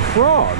a frog.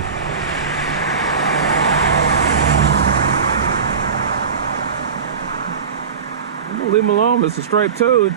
I'm gonna leave him alone, but it's a striped toad.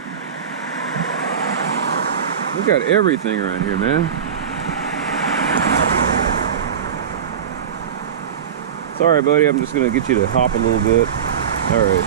We got everything around here, man. Sorry, buddy, I'm just gonna get you to hop a little bit. All right.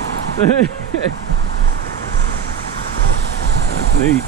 That's neat.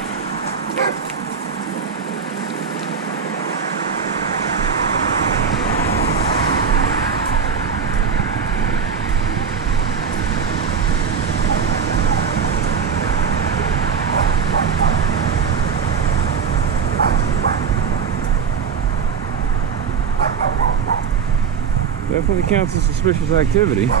Definitely counts as suspicious activity. It'll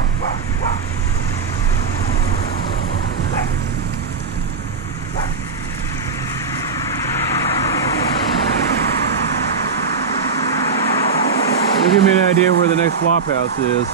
give me an idea where the next flop house is.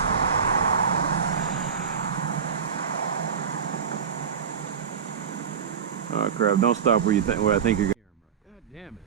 Oh crap, don't stop where I think you're going. God damn it.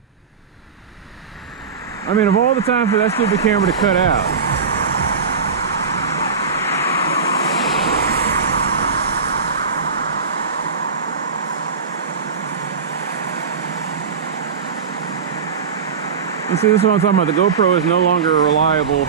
I mean, of all the time for that stupid camera to cut out. And see, this is what I'm talking about. The GoPro is no longer reliable.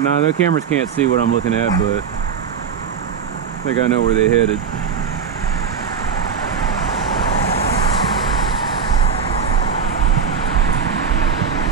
Nah, the cameras can't see what I'm looking at, but I think I know where they're headed.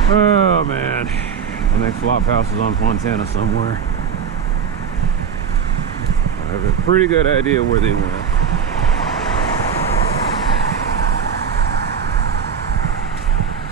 Oh man, the next flop house is on Fontana somewhere. I have a pretty good idea where they went.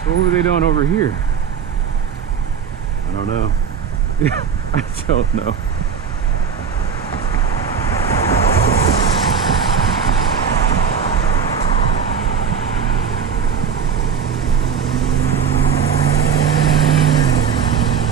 So what were they doing over here? I don't know. I don't know.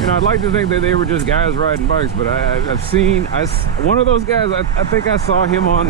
You know, I'd like to think that they were just guys riding bikes, but I've seen one of those guys. I think I saw him on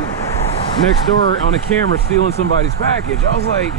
next door on a camera stealing somebody's package. I was like,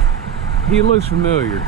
he looks familiar.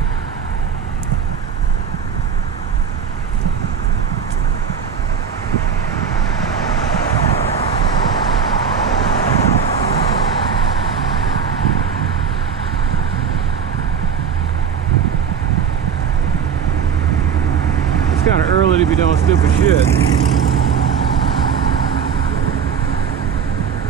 Kind of early to be doing stupid shit.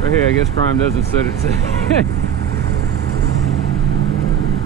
But hey, I guess crime doesn't set it.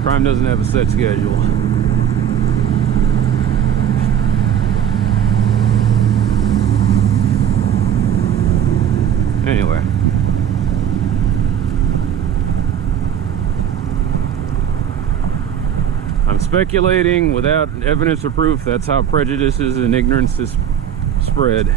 Crime doesn't have a set schedule. Anyway. I'm speculating without evidence or proof. That's how prejudices and ignorance is spread.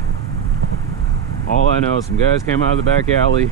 All I know is some guys came out of the back alley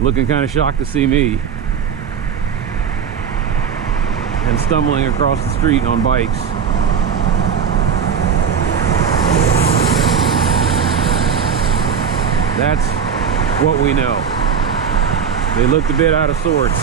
looking kind of shocked to see me and stumbling across the street on bikes. That's what we know. They looked a bit out of sorts.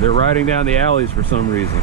They're riding down the alleys for some reason.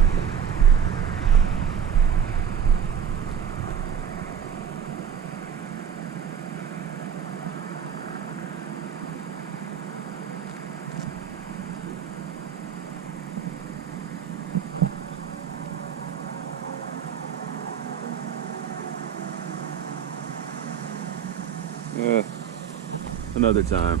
Another time.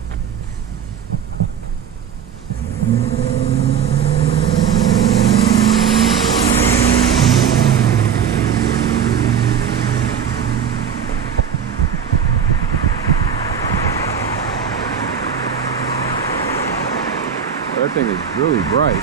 That thing is really bright.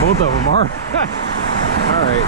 Both of them are. All right.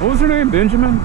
What was her name? Benjamin?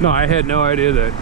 No, I had no idea that.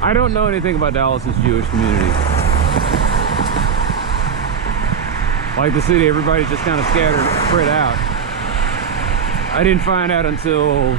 I don't know anything about Dallas's Jewish community. Like the city, everybody's just kind of scattered, spread out. I didn't find out until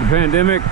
the pandemic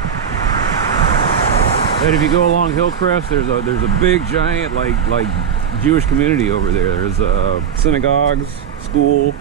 that if you go along Hillcrest, there's a big giant like Jewish community over there. There's synagogues, school.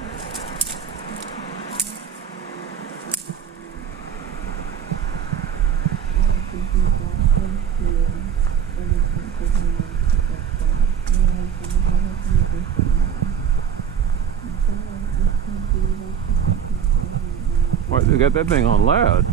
Why they got that thing on loud?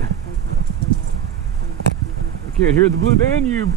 I can't hear the Blue Danube.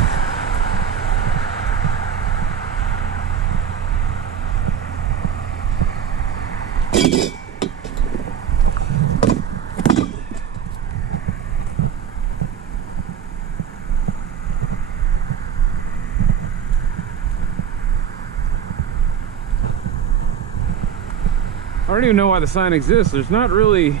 I don't even know why the sign exists. There's not really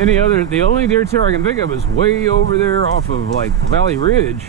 any other. The only deer tour I can think of is way over there off of like Valley Ridge.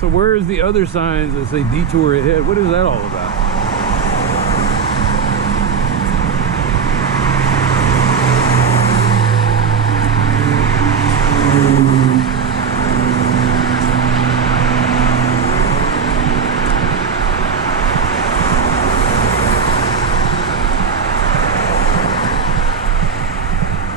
So where's the other signs that say detour ahead? What is that all about?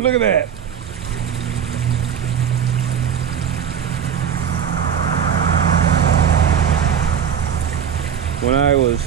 Look at that. When I was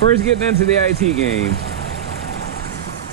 first getting into the IT game,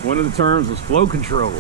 one of the terms was flow control.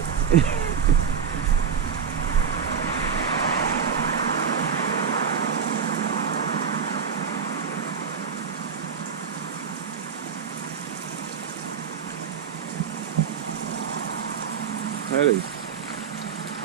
That is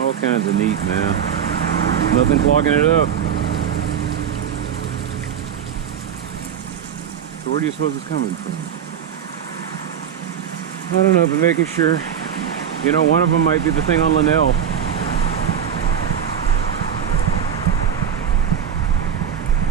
all kinds of neat, man. Nothing clogging it up. So where do you suppose it's coming from? I don't know, but making sure. You know, one of them might be the thing on Linnell.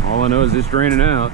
All I know is it's draining out.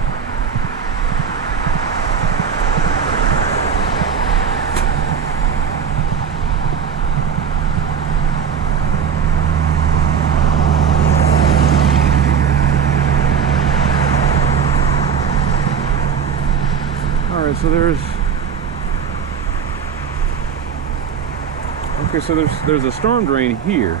So there's a storm drain here,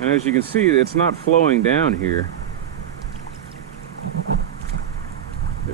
and as you can see, it's not flowing down here.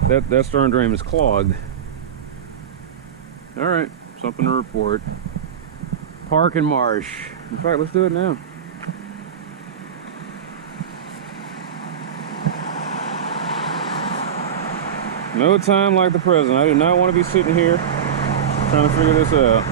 That storm drain is clogged. All right, something to report. Park and Marsh. In fact, let's do it now. No time like the present. I do not want to be sitting here trying to figure this out.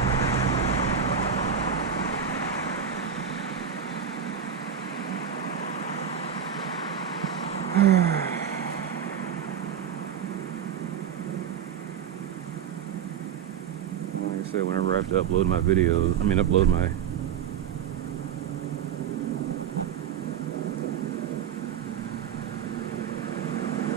Like I said, whenever I have to upload my videos, upload my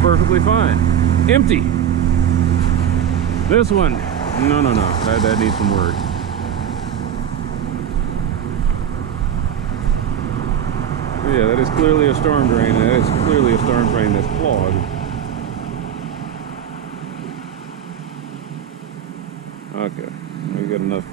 perfectly fine. Empty. This one, no. That needs some work. Yeah, that is clearly a storm drain, and that is clearly a storm drain that's clogged. Okay, we got enough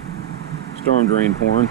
storm drain pouring.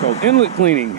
Called inlet cleaning.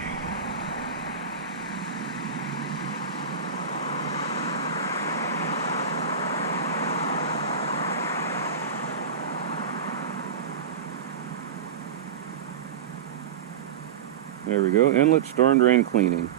There we go, inlet storm drain cleaning.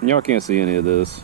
And y'all can't see any of this.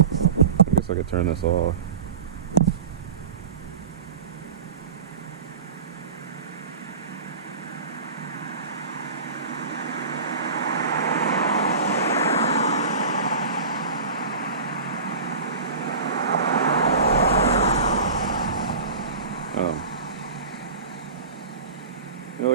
I guess I could turn this off.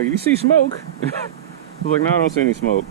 You see smoke? I was like, no, I don't see any smoke.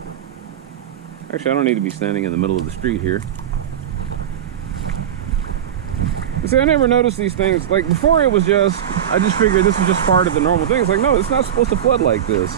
Actually, I don't need to be standing in the middle of the street here. See, I never noticed these things. Like, before it was just, I just figured this was just part of the normal thing. It's like, no, it's not supposed to flood like this.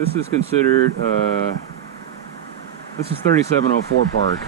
This is considered, this is 3704 Park.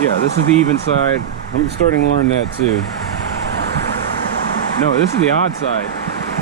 Yeah, this is the even side. I'm starting to learn that too. No, this is the odd side.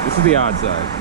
This is the odd side.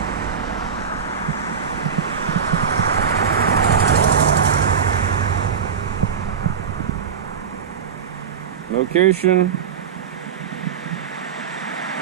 Location.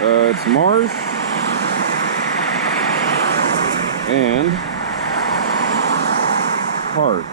It's Marsh and Park.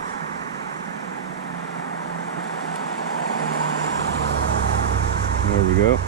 There we go.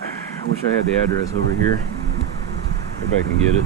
I wish I had the address over here. If I can get it.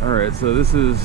Alright, so this is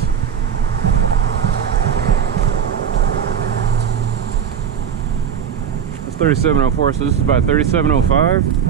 it's 3704, so this is about 3705.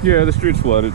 Yeah, the street's flooded.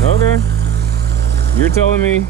Okay. You're telling me.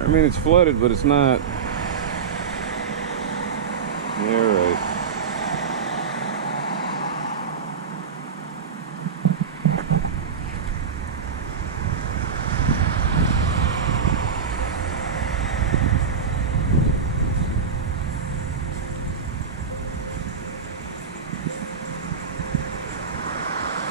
I mean, it's flooded, but it's not. Yeah, right.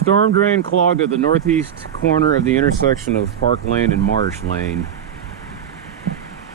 Storm drain clogged at the northeast corner of the intersection of Park Lane and Marsh Lane.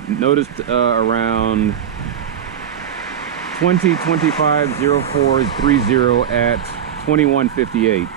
Noticed around 2025-0430 at 2158.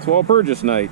It's Walpurgis Night.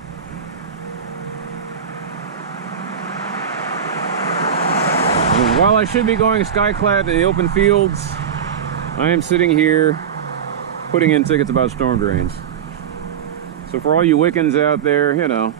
While I should be going skyclad to the open fields, I am sitting here putting in tickets about storm drains. So for all you Wiccans out there, you know,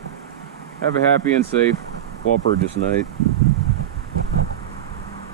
have a happy and safe Walpurgis Night.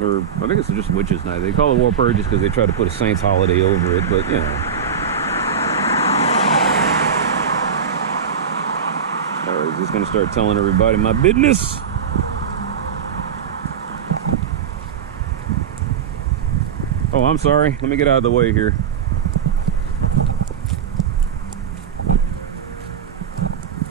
Or I think it's just Witches Night. They call it Walpurgis because they try to put a saint's holiday over it, but you know. Alright, just gonna start telling everybody my business. Oh, I'm sorry. Let me get out of the way here.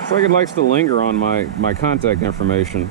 It's like it likes to linger on my contact information.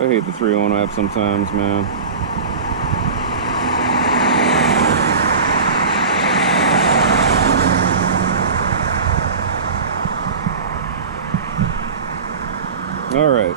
I hate the 301 app sometimes, man. All right.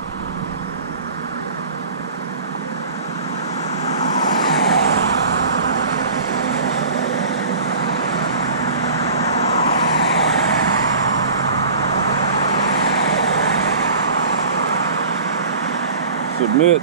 Submit.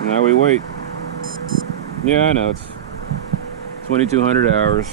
Now we wait. Yeah, I know, it's 2,200 hours.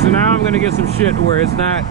So now I'm gonna get some shit where it's not,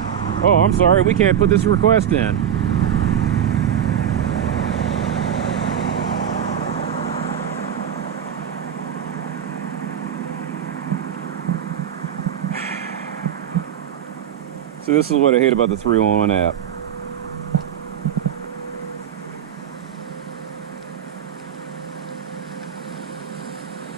oh, I'm sorry, we can't put this request in. So this is what I hate about the 311 app.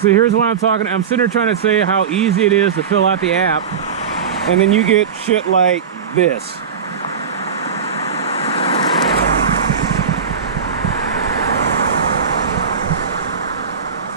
So here's what I'm talking. I'm sitting here trying to say how easy it is to fill out the app, and then you get shit like this.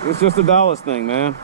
It's just a Dallas thing, man.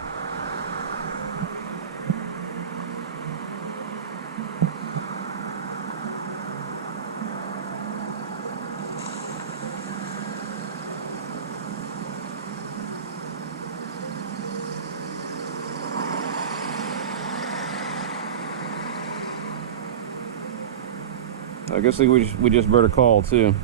I guess we just better call too.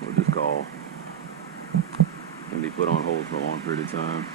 We'll just call and be put on hold for a long period of time.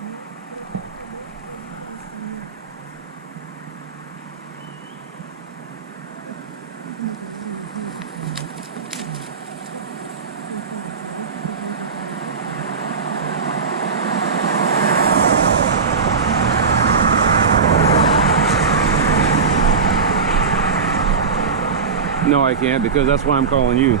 know I can't, because that's why I'm calling you.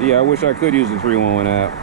Yeah, I wish I could use the 311 app.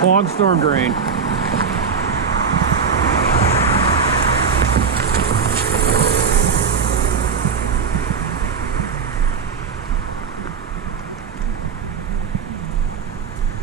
Clogged storm drain.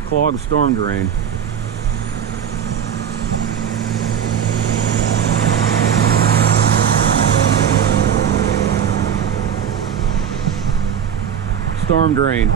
Clogged storm drain. Storm drain.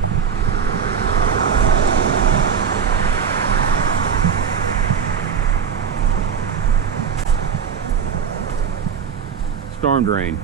Storm drain.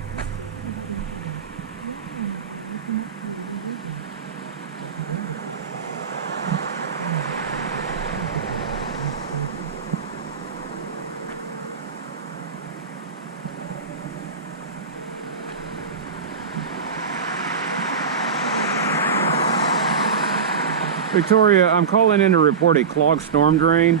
Victoria, I'm calling in to report a clogged storm drain.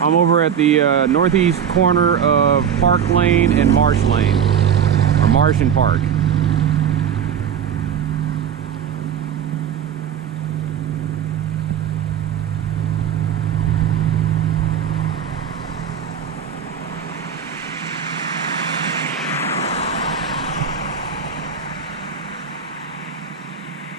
I'm over at the northeast corner of Park Lane and Marsh Lane, or Marsh and Park.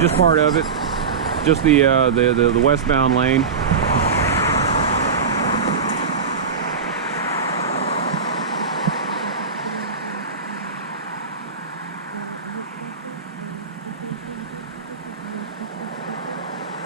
Just part of it. Just the westbound lane.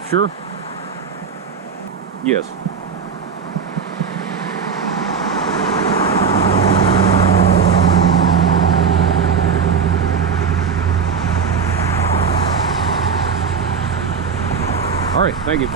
Sure. Yes. All right, thank you.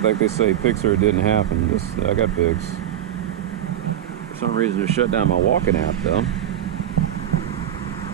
Like they say, pigs or it didn't happen. I got pigs. For some reason, it shut down my walking app, though.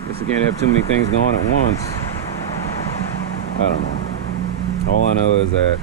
Guess I can't have too many things going at once. I don't know. All I know is that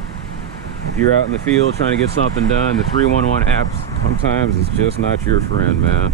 if you're out in the field trying to get something done, the 311 app sometimes is just not your friend, man.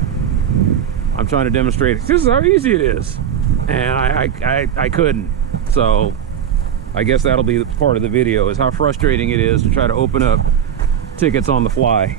I'm trying to demonstrate this is how easy it is, and I couldn't. So I guess that'll be part of the video, is how frustrating it is to try to open up tickets on the fly.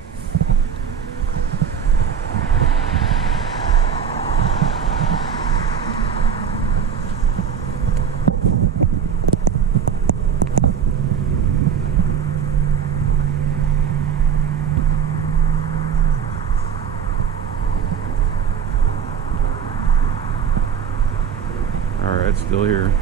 All right, still here.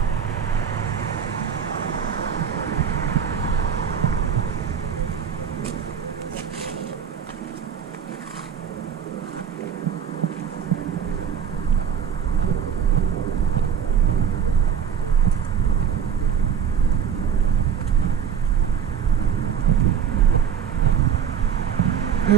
A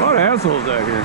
lot of assholes out here.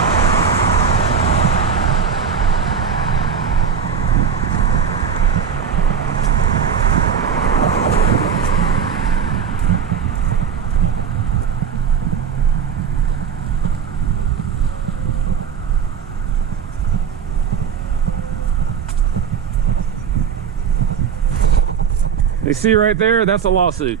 You see right there, that's a lawsuit.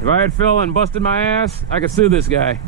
If I had fell and busted my ass, I could sue this guy.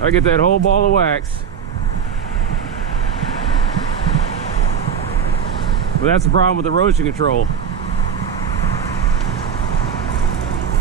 I get that whole ball of wax. But that's the problem with erosion control.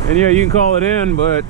And yeah, you can call it in, but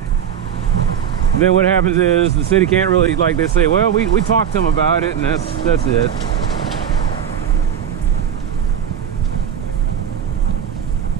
then what happens is the city can't really, like they say, well, we talked to them about it, and that's it.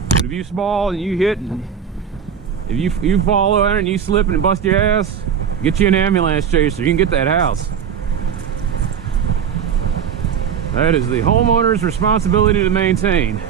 But if you fall and you hit, and if you fall on it and you slip and bust your ass, get you an ambulance chaser. You can get that house. That is the homeowner's responsibility to maintain.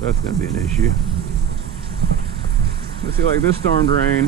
That's going to be an issue. Let's see, like this storm drain.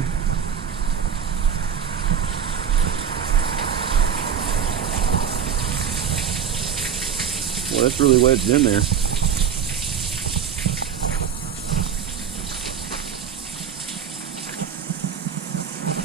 Well, that's really wedged in there.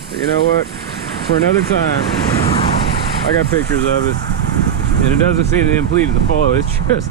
But you know what? For another time, I got pictures of it, and it doesn't seem to impede the flow. It's just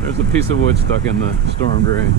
there's a piece of wood stuck in the storm drain.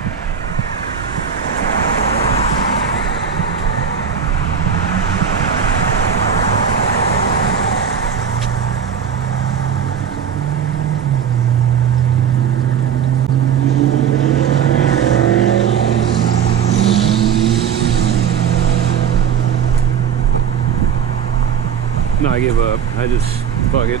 No, I give up. I just, fuck it.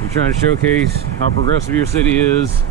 You're trying to showcase how progressive your city is.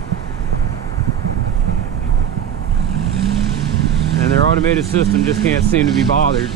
And their automated system just can't seem to be bothered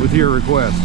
with your request.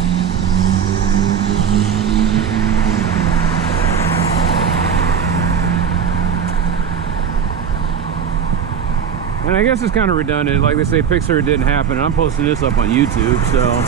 And I guess it's kind of redundant. Like they say, Pixar didn't happen. And I'm posting this up on YouTube, so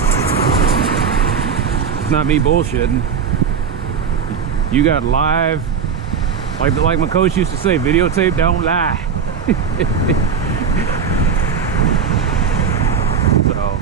it's not me bullshitting. You got live, like my coach used to say, videotape don't lie. So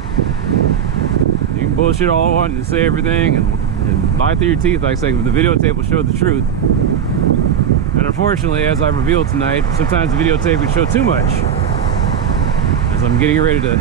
you can bullshit all you want and say everything and lie through your teeth, like I say, the videotape will show the truth. And unfortunately, as I revealed tonight, sometimes the videotape can show too much, as I'm getting ready to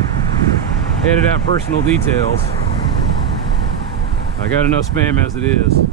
edit out personal details. I got enough spam as it is.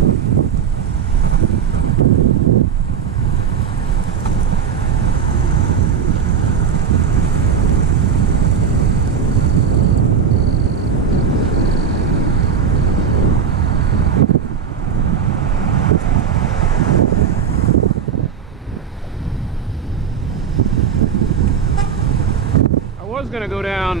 Gonna go down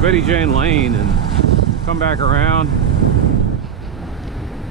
Betty Jane Lane and come back around,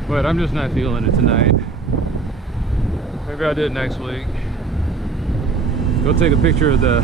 but I'm just not feeling it tonight. Maybe I'll do it next week. Go take a picture of the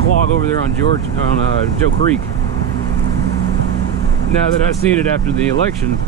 clog over there on Joe Creek. Now that I've seen it after the election,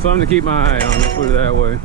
something to keep my eye on, let's put it that way.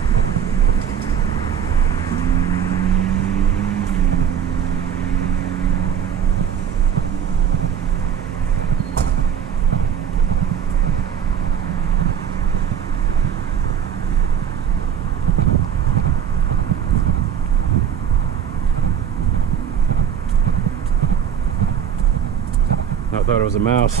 I thought it was a mouse.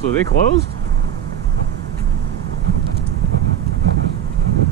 So they closed?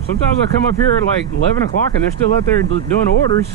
Sometimes I come up here at like 11 o'clock and they're still out there doing orders.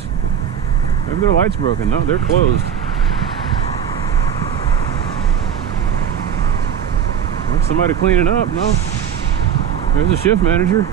Maybe their light's broken. No, they're closed. Well, somebody cleaning up. No. There's a shift manager.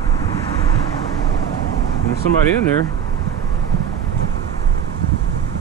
There's somebody in there.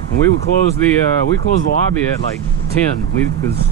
And we would close the lobby at like 10 because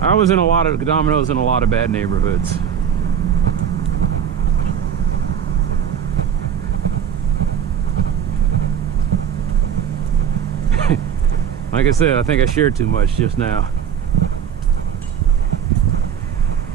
I was in a lot of Domino's in a lot of bad neighborhoods. Like I said, I think I shared too much just now.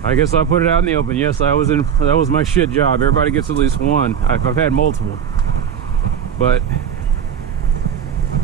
I guess I'll put it out in the open. Yes, that was my shit job. Everybody gets at least one. I've had multiple.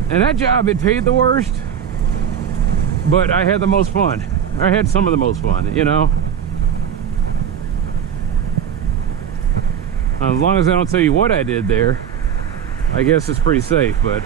And that job, it paid the worst, but I had the most fun. I had some of the most fun, you know? As long as I don't tell you what I did there, I guess it's pretty safe, but...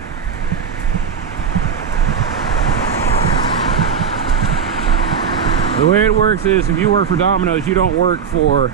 The way it works is, if you work for Domino's, you don't work for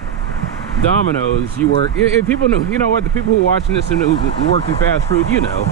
Domino's, you work... If people know, you know what, the people who are watching this and who work in fast food, you know.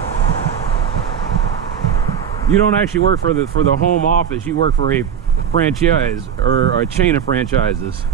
You don't actually work for the home office, you work for a franchise or a chain of franchises,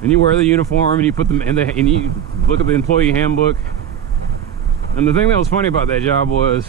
and you wear the uniform and you put them in and you look at the employee handbook. And the thing that was funny about that job was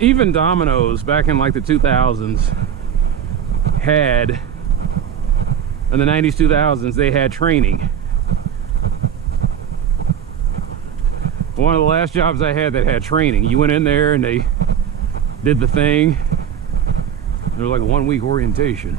even Domino's back in like the 2000s had, in the 90s 2000s, they had training. One of the last jobs I had that had training, you went in there and they did the thing. There was like a 1-week orientation.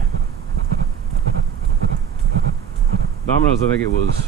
Domino's, I think it was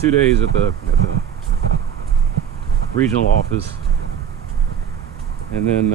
2 days at the regional office, and then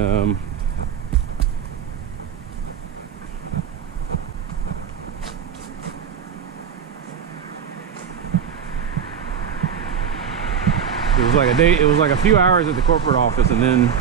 it was like a day, it was like a few hours at the corporate office, and then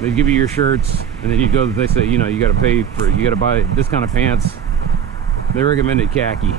they give you your shirts, and then you go, they say, you know, you got to pay for, you got to buy this kind of pants. They recommended khaki.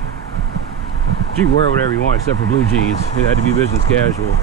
But you can wear whatever you want except for blue jeans. It had to be business casual.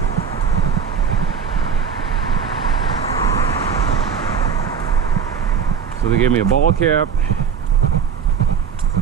So they gave me a ball cap.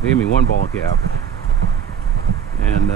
They gave me one ball cap. And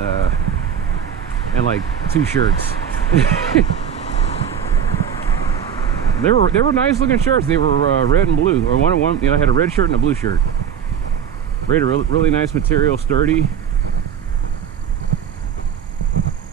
like 2 shirts. They were nice looking shirts. They were red and blue, or one. You know, I had a red shirt and a blue shirt. Really nice material, sturdy.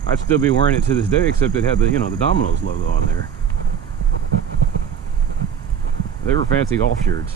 I'd still be wearing it to this day, except it had the, you know, the Domino's logo on there. They were fancy golf shirts.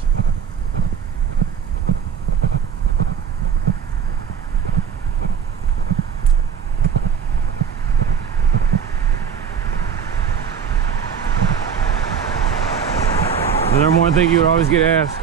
The number one thing you would always get asked.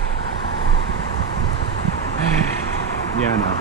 Yeah, I know.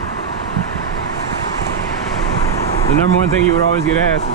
The number one thing you would always get asked is,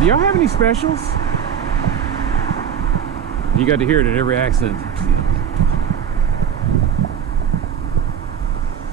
do y'all have any specials? You got to hear it in every accent.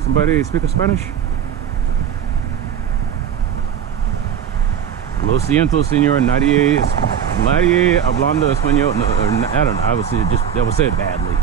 Somebody speak Spanish? Lo siento, señor. Nadie hablando español. No, I don't know. I would say it badly.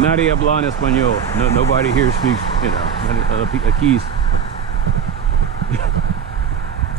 Nadie habla en español. No, nobody here speaks, you know, keys.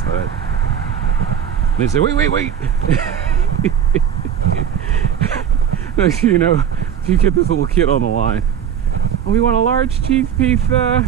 But they say, wait. You know, if you get this little kid on the line, oh, we want a large cheese pizza.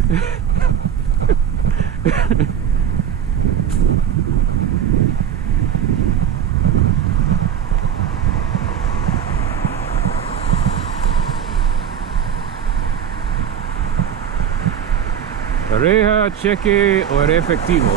Pareja, cheque o efectivo.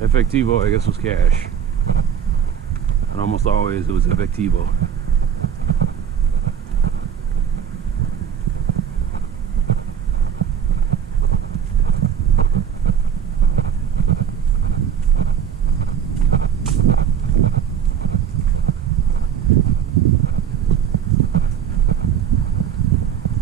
Efectivo, I guess, was cash. And almost always it was efectivo.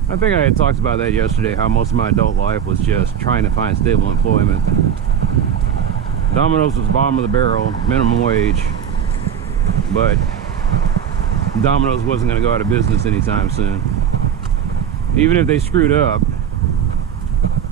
I think I had talked about that yesterday, how most of my adult life was just trying to find stable employment. Domino's was bottom of the barrel, minimum wage, but Domino's wasn't going to go out of business anytime soon. Even if they screwed up,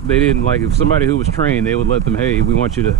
they didn't, like, if somebody who was trained, they would let them, hey, we want you to,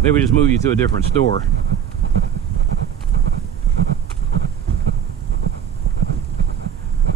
they would just move you to a different store.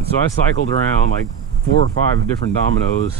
So I cycled around like 4 or 5 different Domino's.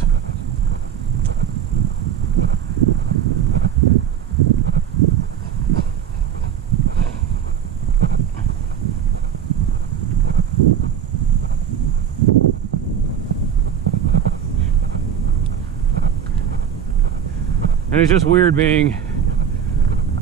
And it's just weird being,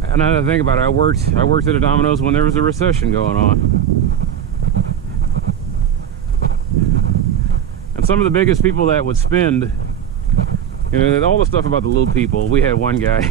and now that I think about it, I worked at a Domino's when there was a recession going on. And some of the biggest people that would spend, you know, all the stuff about the little people. We had one guy,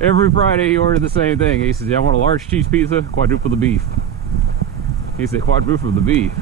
every Friday he ordered the same thing. He said, I want a large cheese pizza, quadruple the beef. He said, quadruple the beef.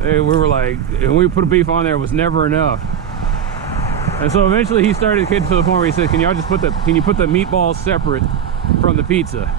Hey, we were like, and we put a beef on there, it was never enough. And so eventually he started getting to the point where he said, can you put the meatballs separate from the pizza?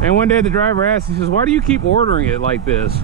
And one day the driver asked, he says, why do you keep ordering it like this?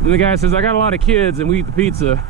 And the guy says, I got a lot of kids and we eat the pizza.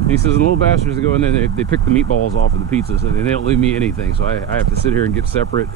And he says, and little bastards go in there, they pick the meatballs off of the pizza, so they don't leave me anything. So I have to sit here and get separate.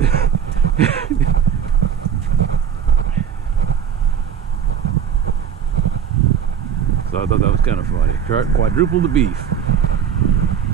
So I thought that was kind of funny. Quadruple the beef.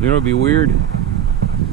You know, it'd be weird.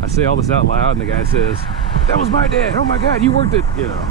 I say all this out loud and the guy says, that was my dad. Oh my God, you worked at, you know.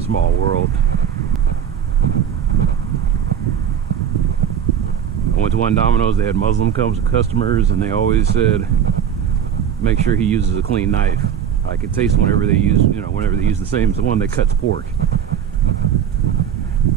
Small world. went to one Domino's, they had Muslim customers, and they always said, make sure he uses a clean knife. I could taste whenever they use, whenever they use the same, it's the one that cuts pork.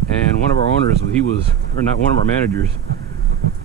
And one of our owners, he was, or not one of our managers,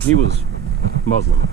he was Muslim.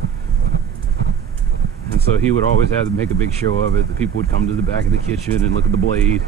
And so he would always have to make a big show of it. The people would come to the back of the kitchen and look at the blade.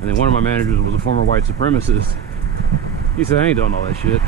And then one of my managers was a former white supremacist. He said, I ain't doing all that shit.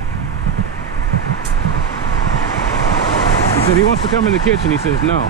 He said he wants to come in the kitchen. He says, no.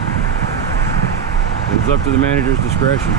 It was up to the manager's discretion.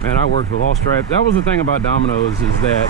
Man, I worked with all stripes. That was the thing about Domino's, is that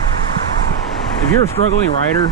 if you're a struggling writer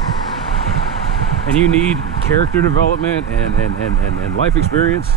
and you need character development and life experience,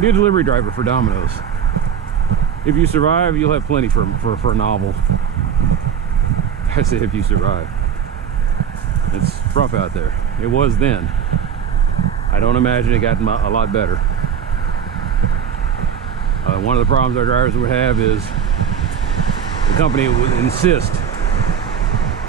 be a delivery driver for Domino's. If you survive, you'll have plenty for a novel. I say if you survive. It's rough out there. It was then. I don't imagine it got a lot better. One of the problems our drivers would have is the company would insist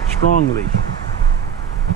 strongly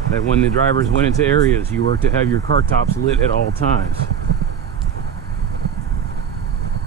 that when the drivers went into areas, you were to have your car tops lit at all times.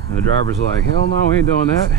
And the drivers are like, hell no, we ain't doing that.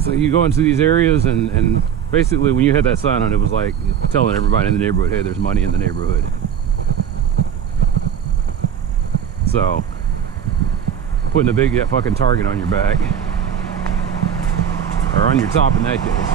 So you go into these areas, and basically when you had that sign on, it was like telling everybody in the neighborhood, hey, there's money in the neighborhood. So putting a big fucking target on your back, or on your top in that case.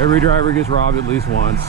Every driver gets robbed at least once.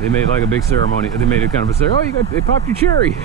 They made like a big ceremony. They made it kind of a ceremony. Oh, they popped your cherry.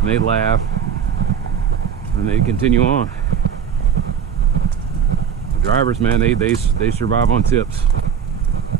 And they laugh, and they continue on. The drivers, man, they survive on tips.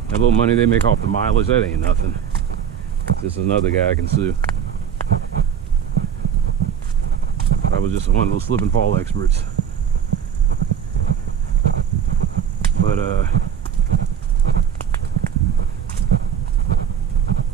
That little money they make off the mileage, that ain't nothing. This is another guy I can sue. I was just one of those slip and fall experts. But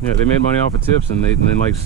yeah, they made money off of tips, and then like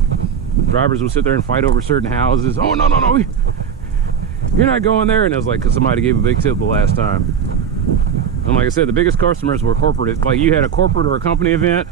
drivers would sit there and fight over certain houses. Oh no, you're not going there. And it was like, because somebody gave a big tip the last time. And like I said, the biggest customers were corporate. Like you had a corporate or a company event,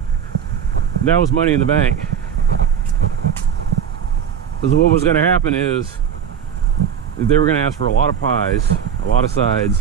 that was money in the bank. Because what was going to happen is they were going to ask for a lot of pies, a lot of sides,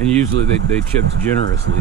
and usually they chipped generously.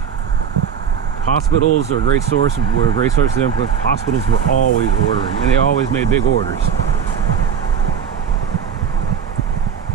Hospitals are a great source of input. Hospitals were always ordering, and they always made big orders.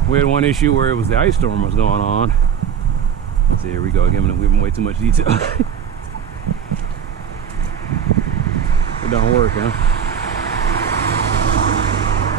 We had one issue where it was the ice storm was going on. Let's see, here we go, giving way too much detail. It don't work, huh?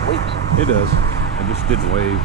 Wait. It does. I just didn't wave.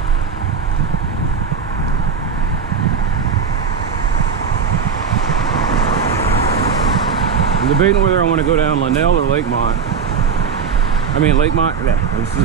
I'm debating whether I want to go down Linnell or Lakemont. I mean Lakemont. Yeah,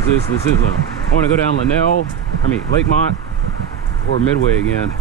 this is I want to go down Lakemont or Midway again.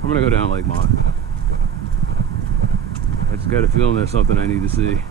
I'm gonna go down Lakemont. I just got a feeling there's something I need to see.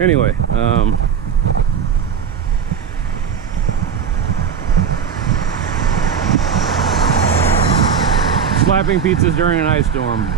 Anyway, slapping pizzas during an ice storm.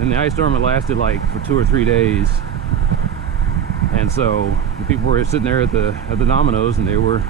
And the ice storm had lasted like for 2 or 3 days. And so the people were sitting there at the Domino's, and they were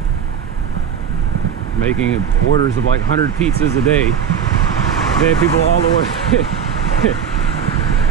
making orders of like 100 pizzas a day. They had people all the way.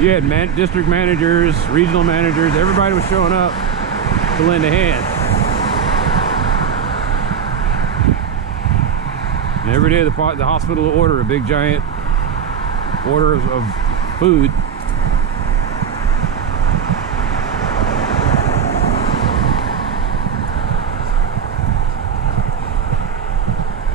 You had district managers, regional managers, everybody was showing up to lend a hand. And every day the hospital will order a big giant order of food.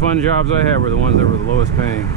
fun jobs I had were the ones that were the lowest paying.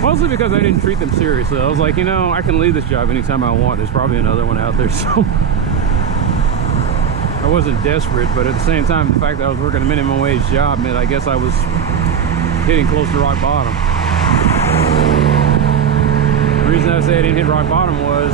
Mostly because I didn't treat them seriously. I was like, you know, I can leave this job anytime I want. There's probably another one out there, so I wasn't desperate, but at the same time, the fact that I was working a minimum wage job meant I guess I was hitting close to rock bottom. The reason I say I didn't hit rock bottom was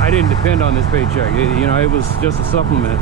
I didn't depend on this paycheck. You know, it was just a supplement.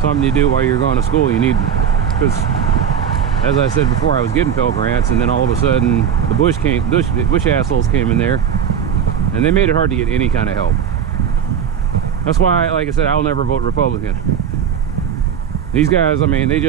Something you do while you're going to school. You need, because as I said before, I was getting Pell Grants, and then all of a sudden the Bush assholes came in there, and they made it hard to get any kind of help. That's why, like I said, I'll never vote Republican. These guys, I mean, they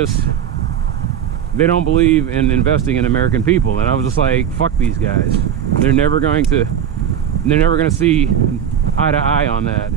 don't believe in investing in American people, and I was just like, fuck these guys. They're never going to see eye to eye on that.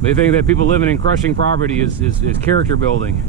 They think that people living in crushing poverty is character building.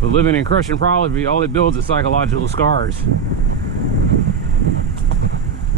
But living in crushing poverty, all it builds is psychological scars. And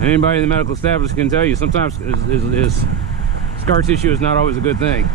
anybody in the medical establishment can tell you, sometimes scar tissue is not always a good thing.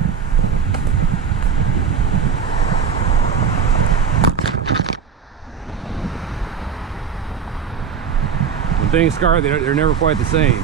When things scar, they're never quite the same.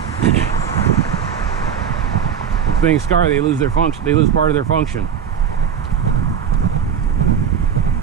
When things scar, they lose their function. They lose part of their function.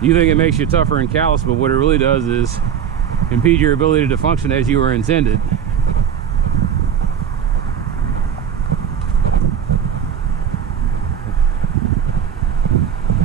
You think it makes you tougher and callous, but what it really does is impede your ability to function as you were intended.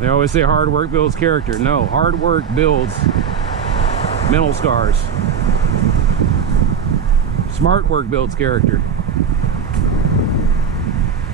They always say hard work builds character. No, hard work builds mental scars. Smart work builds character.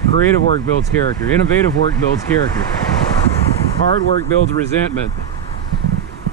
Creative work builds character. Innovative work builds character. Hard work builds resentment.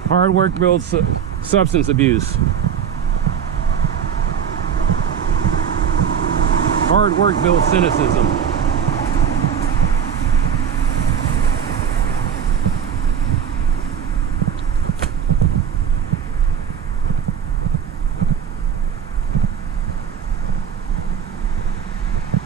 Hard work builds substance abuse. Hard work builds cynicism.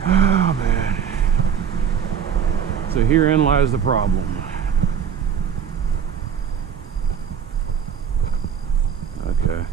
Oh man. So herein lies the problem. Okay.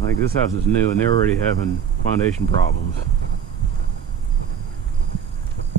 Like this house is new and they're already having foundation problems.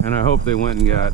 And I hope they went and got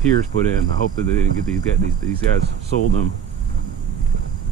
piers put in. I hope that they didn't get these guys sold them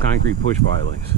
concrete push pilings.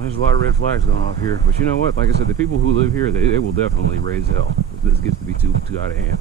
There's a lot of red flags going off here, but you know what? Like I said, the people who live here, they will definitely raise hell if this gets to be too out of hand.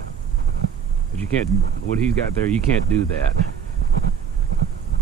But you can't, what he's got there, you can't do that.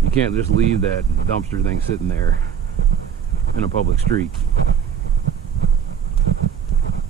You can't just leave that dumpster thing sitting there in a public street.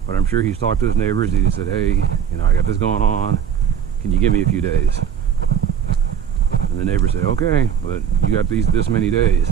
But I'm sure he's talked to his neighbors. He said, hey, you know, I got this going on. Can you give me a few days? And the neighbors say, okay, but you got this many days.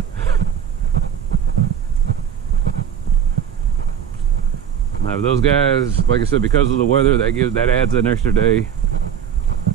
Now, those guys, like I said, because of the weather, that adds an extra day.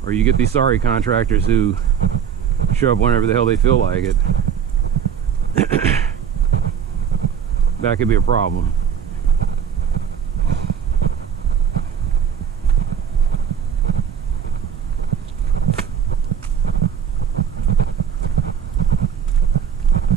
Or you get these sorry contractors who show up whenever the hell they feel like it. That could be a problem.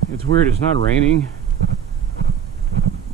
It's weird, it's not raining,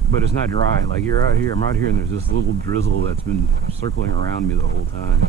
but it's not dry. Like you're out here, I'm out here, and there's this little drizzle that's been circling around me the whole time.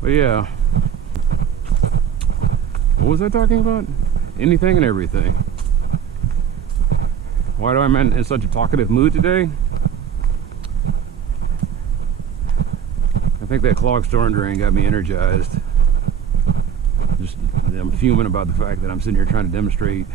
But yeah, what was I talking about? Anything and everything. Why do I am in such a talkative mood today? I think that clogged storm drain got me energized. Just, I'm fuming about the fact that I'm sitting here trying to demonstrate.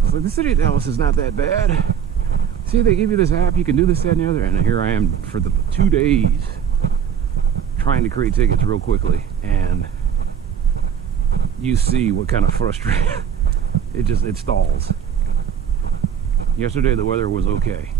I was like, the city of Dallas is not that bad. See, they give you this app, you can do this, that, and the other. And here I am for the 2 days trying to create tickets real quickly. And you see what kind of frustrating it stalls. Yesterday the weather was okay.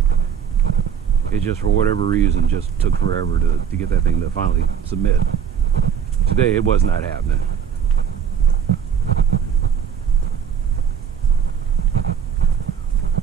It just, for whatever reason, just took forever to get that thing to finally submit. Today it was not happening.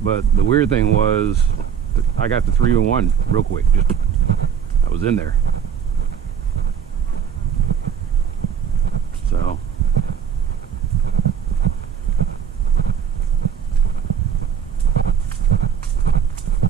But the weird thing was, I got the 3-in-1 real quick. I was in there. So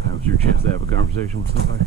that was your chance to have a conversation with somebody.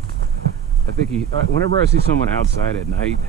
I think whenever I see someone outside at night,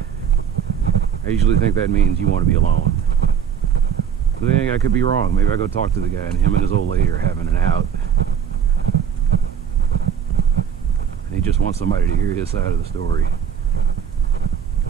I usually think that means you want to be alone. But then I could be wrong. Maybe I go talk to the guy and him and his old lady are having an out. And he just wants somebody to hear his side of the story.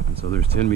And so there's 10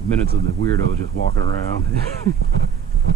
minutes of the weirdo just walking around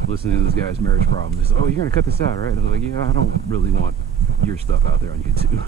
listening to this guy's marriage problems. He says, oh, you're going to cut this out, right? And I was like, yeah, I don't really want your stuff out there on YouTube.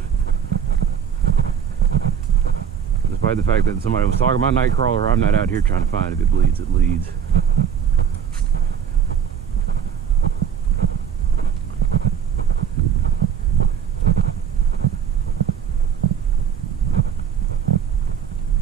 Despite the fact that somebody was talking about Nightcrawler, I'm not out here trying to find if it bleeds, it leads.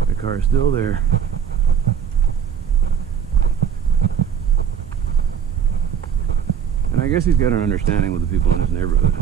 The car is still there. And I guess he's got an understanding with the people in his neighborhood.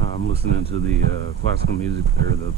I'm listening to the classical music, or the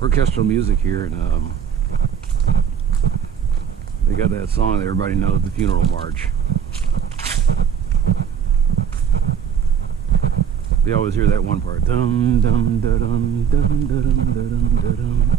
orchestral music here, and they got that song that everybody knows, the funeral march. They always hear that one part. Dum dum da dum dum da dum da dum da dum.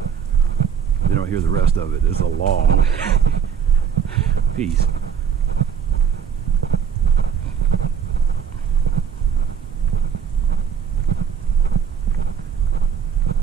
They don't hear the rest of it. It's a long piece.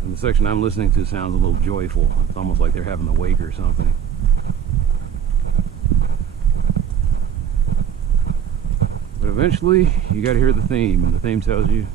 And the section I'm listening to sounds a little joyful. It's almost like they're having a wake or something. But eventually, you got to hear the theme, and the theme tells you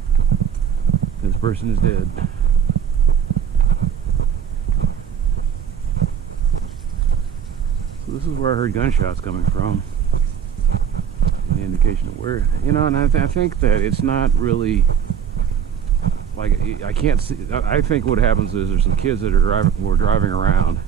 this person is dead. So this is where I heard gunshots coming from. An indication of where, you know, and I think that it's not really like, I can't see. I think what happens is there's some kids that were driving around,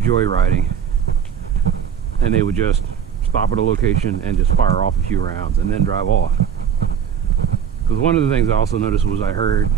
joyriding, and they would just stop at a location and just fire off a few rounds and then drive off. Because one of the things I also noticed was I heard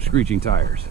screeching tires.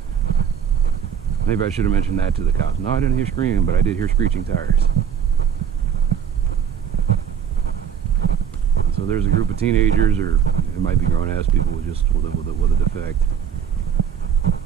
Maybe I should have mentioned that to the cops. No, I didn't hear screaming, but I did hear screeching tires. So there's a group of teenagers, or it might be grown-ass people with a defect,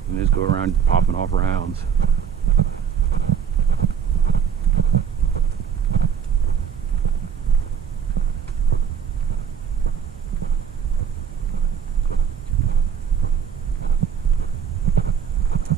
and they just go around popping off rounds.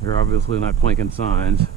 They're obviously not plinking signs.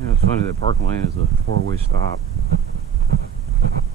Yeah, it's funny that Park Lane is a four-way stop.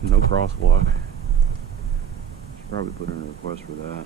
No crosswalk. Should probably put in a request for that.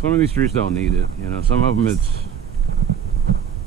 Some of these streets don't need it, you know. Some of them it's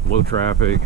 low traffic.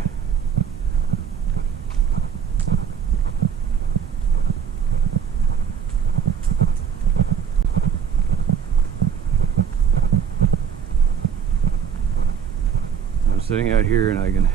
I'm sitting out here and I can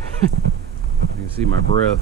see my breath.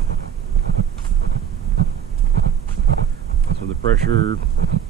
So the pressure,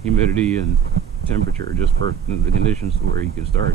humidity, and temperature are just for the conditions to where you can start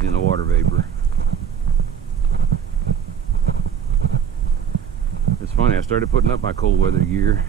seeing the water vapor. It's funny, I started putting up my cold weather gear,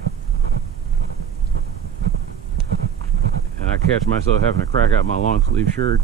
and I catch myself having to crack out my long sleeve shirt.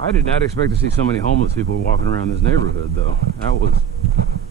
I did not expect to see so many homeless people walking around this neighborhood, though. That was,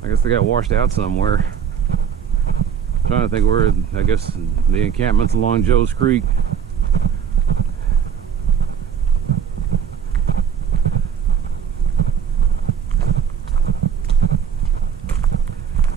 I guess they got washed out somewhere. I'm trying to think where, I guess the encampment's along Joe's Creek.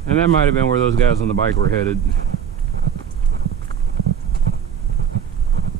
And that might have been where those guys on the bike were headed.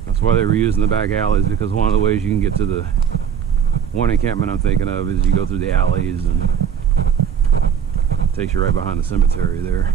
That's why they were using the back alleys, because one of the ways you can get to the one encampment I'm thinking of is you go through the alleys and it takes you right behind the cemetery there.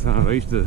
Time. I used to,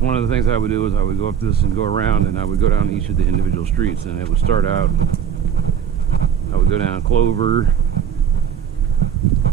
one of the things I would do is I would go up this and go around, and I would go down each of the individual streets, and it would start out, I would go down Clover,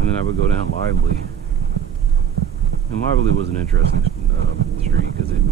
and then I would go down Lively. And Lively was an interesting street because it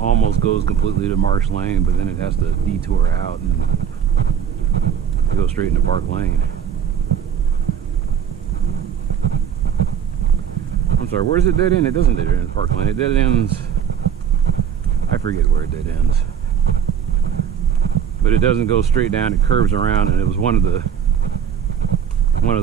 almost goes completely to Marsh Lane, but then it has to detour out and go straight into Park Lane. I'm sorry, where does it dead end? It doesn't dead end in Park Lane. It dead ends, I forget where it dead ends. But it doesn't go straight down, it curves around, and it was one of the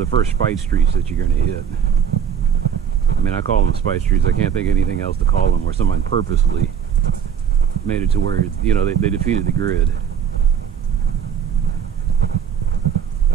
first spite streets that you're gonna hit. I mean, I call them spite streets. I can't think of anything else to call them, where someone purposely made it to where, you know, they defeated the grid.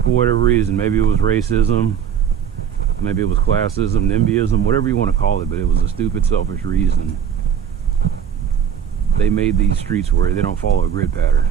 For whatever reason, maybe it was racism, maybe it was classism, NIMBYism, whatever you want to call it, but it was a stupid, selfish reason. They made these streets where they don't follow a grid pattern.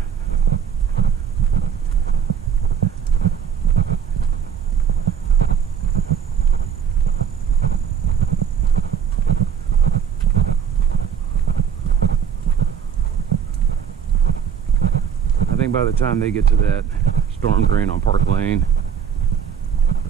I think by the time they get to that storm drain on Park Lane,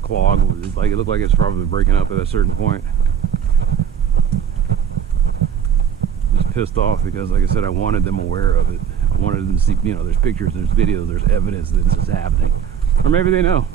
Clogged, like, it looked like it's probably breaking up at a certain point. Just pissed off because, like I said, I wanted them aware of it. I wanted them to see, you know, there's pictures, there's videos, there's evidence that this is happening. Or maybe they know.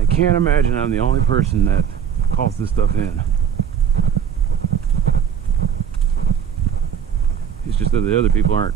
I can't imagine I'm the only person that calls this stuff in. It's just that the other people aren't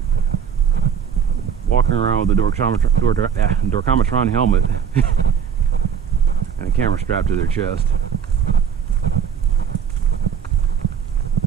walking around with the Dorcomatron helmet and a camera strapped to their chest.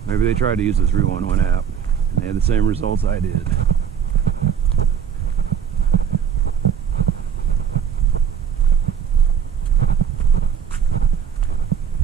Maybe they tried to use the 311 app and they had the same results I did.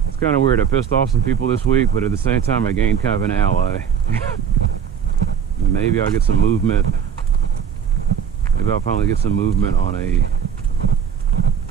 It's kind of weird. I pissed off some people this week, but at the same time I gained kind of an ally. Maybe I'll get some movement. Maybe I'll finally get some movement on a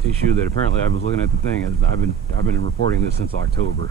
issue that apparently I was looking at the thing. I've been reporting this since October.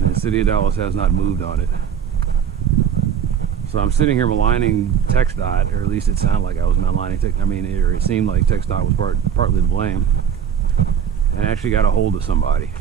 And the city of Dallas has not moved on it. So I'm sitting here maligning TxDOT, or at least it sounded like I was maligning TxDOT. I mean, it seemed like TxDOT was partly to blame. And I actually got a hold of somebody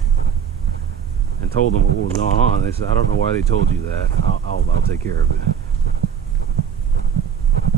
and told them what was going on. They said, I don't know why they told you that. I'll take care of it.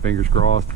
Fingers crossed.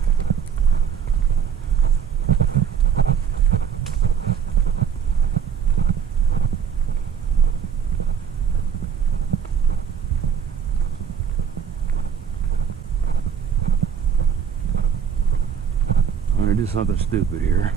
I'm gonna do something stupid here.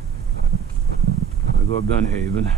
I'm gonna go up Dunhaven.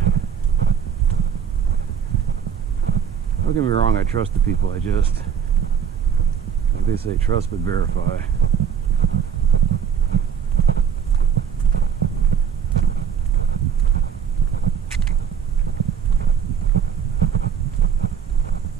Don't get me wrong, I trust the people. I just, like they say, trust but verify.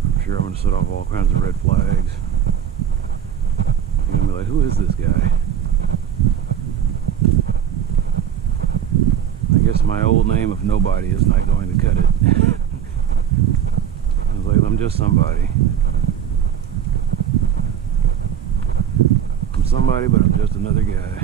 I'm sure I'm going to set off all kinds of red flags. gonna be like, who is this guy? I guess my old name of nobody is not going to cut it. I was like, I'm just somebody. I'm somebody, but I'm just another guy.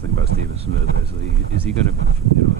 Think about Stephen Smith. I said, is he gonna,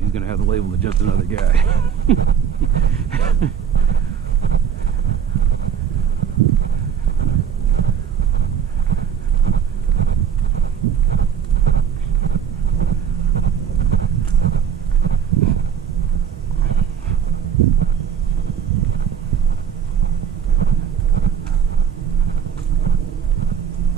he's gonna have the label of just another guy?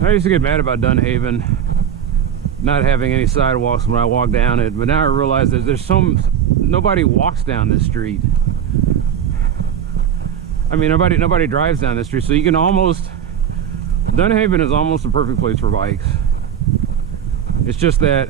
I used to get mad about Dunhaven not having any sidewalks when I walk down it, but now I realize that nobody walks down this street. I mean, nobody drives down this street, so you can Dunhaven is almost a perfect place for bikes. It's just that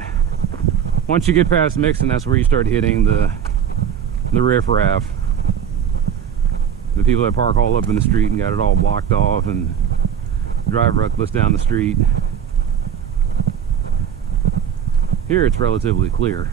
once you get past Mixon, that's where you start hitting the riffraff. The people that park all up in the street and got it all blocked off and drive reckless down the street. Here it's relatively clear.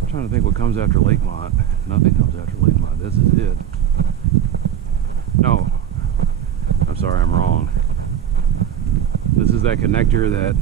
I'm trying to think what comes after Lakemont. Nothing comes after Lakemont. This is it. No, I'm sorry, I'm wrong. This is that connector, that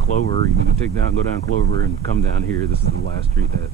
Clover. You can take down, go down Clover and come down here. This is the last street that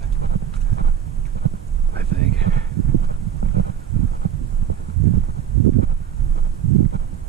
I think.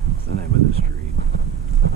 What's the name of this street?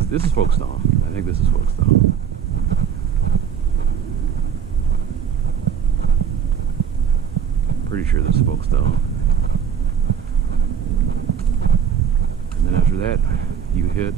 This is Folkestone. I think this is Folkestone. Pretty sure this is Folkestone. And then after that, you hit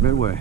Midway.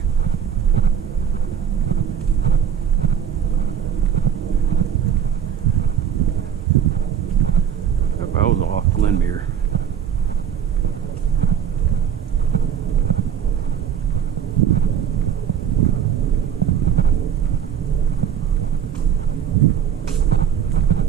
Yep, I was off Glenmere. I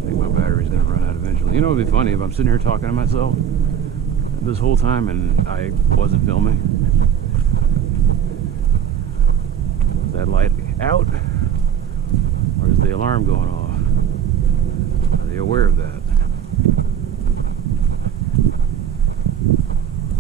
think my battery's gonna run out eventually. You know, it'd be funny if I'm sitting here talking to myself this whole time and I wasn't filming. That light out, or is the alarm going off? Are they aware of that?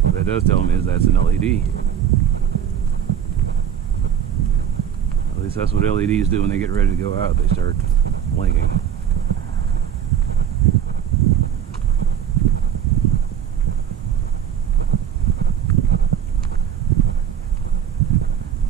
What that does tell me is that's an LED. At least that's what LEDs do when they get ready to go out. They start blinking.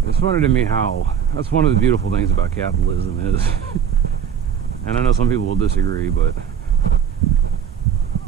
It's funny to me how that's one of the beautiful things about capitalism is, and I know some people will disagree, but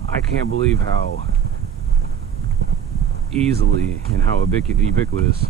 I can't believe how easily and how ubiquitous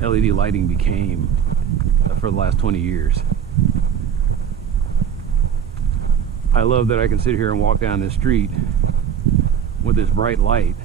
LED lighting became for the last 20 years. I love that I can sit here and walk down this street with this bright light,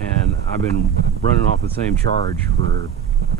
and I've been running off the same charge for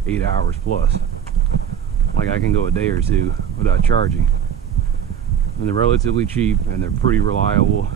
8 hours plus. Like, I can go a day or two without charging, and they're relatively cheap and they're pretty reliable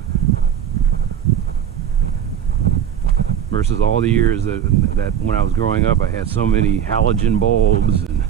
versus all the years that when I was growing up I had so many halogen bulbs and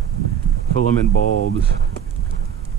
filament bulbs.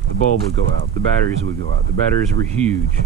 The bulb would go out, the batteries would go out. The batteries were huge.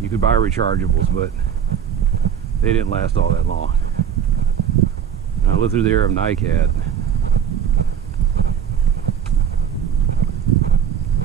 You could buy rechargeables, but they didn't last all that long. I lived through the era of NICAD.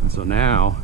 And so now,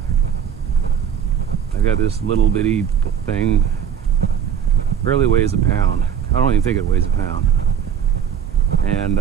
I've got this little bitty thing, barely weighs a pound. I don't even think it weighs a pound. And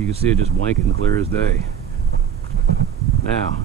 You can see it just blinking clear as day. Now,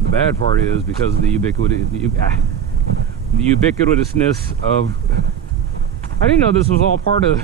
the bad part is because of the ubiquitousness of... I didn't know this was all part of...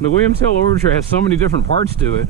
The Williams Hill Overture has so many different parts to it.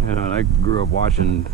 And I grew up watching...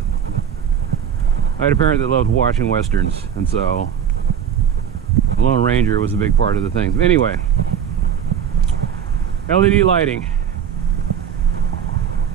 I had a parent that loved watching Westerns, and so Lone Ranger was a big part of the thing. Anyway, LED lighting.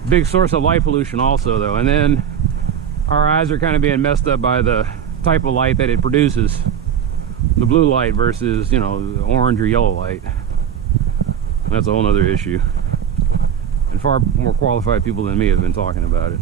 Big source of light pollution also, though. And then our eyes are kind of being messed up by the type of light that it produces. The blue light versus, you know, the orange or yellow light. That's a whole other issue. And far more qualified people than me have been talking about it.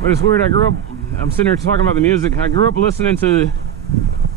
But it's weird, I'm sitting here talking about the music. I grew up listening to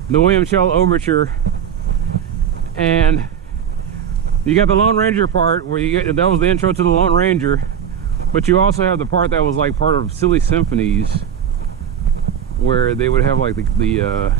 the Williams Hill Overture, and you got the Lone Ranger part where that was the intro to the Lone Ranger, but you also have the part that was like part of Silly Symphonies, where they would have like the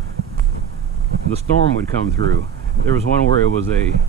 storm would come through. There was one where it was I think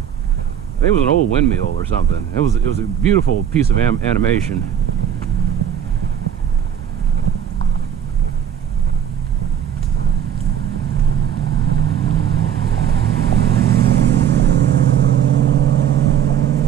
it was an old windmill or something. It was a beautiful piece of animation.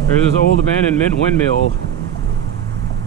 There's this old abandoned windmill,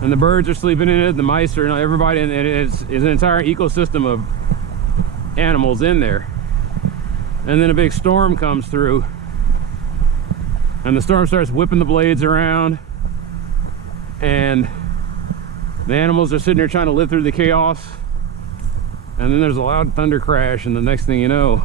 and the birds are sleeping in it, the mice are, everybody, and it's an entire ecosystem of animals in there. And then a big storm comes through, and the storm starts whipping the blades around, and the animals are sitting there trying to live through the chaos. And then there's a loud thunder crash, and the next thing you know,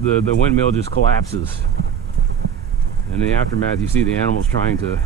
the windmill just collapses. In the aftermath, you see the animals trying to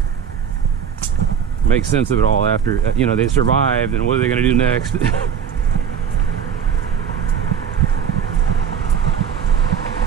make sense of it all after, you know, they survived, and what are they going to do next?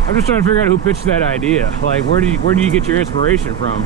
I'm just trying to figure out who pitched that idea. Like, where do you get your inspiration from?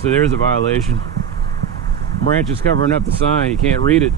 So there's a violation. Branch is covering up the sign, you can't read it.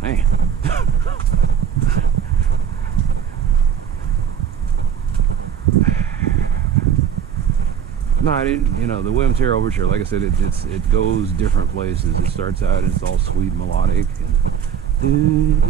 Man. No, I didn't, you know, the Williams Hill Overture, like I said, it goes different places. It starts out and it's all sweet, melodic, and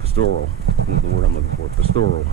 pastoral is the word I'm looking for, pastoral.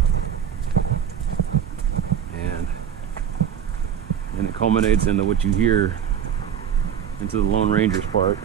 And it culminates into what you hear, into the Lone Ranger's part.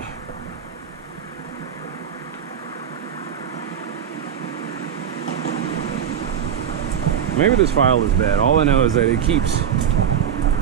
Maybe this file is bad. All I know is that it keeps...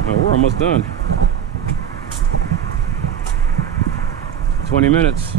Oh, we're almost done. 20 minutes.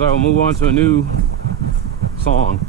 I will move on to a new song.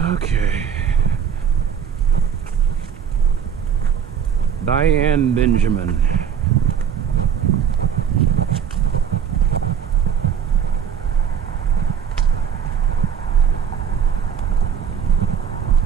Okay. Diane Benjamin.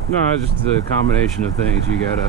No, it's just a combination of things. You gotta...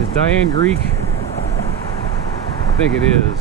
Is Diane Greek? I think it is.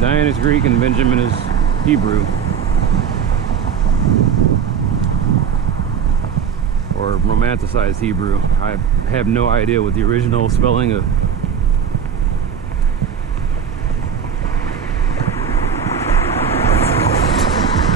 Diane is Greek and Benjamin is Hebrew. Or romanticized Hebrew. I have no idea what the original spelling of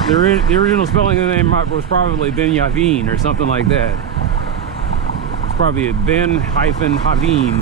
the original spelling of the name was probably Ben Yavin or something like that. It's probably Ben hyphen Havin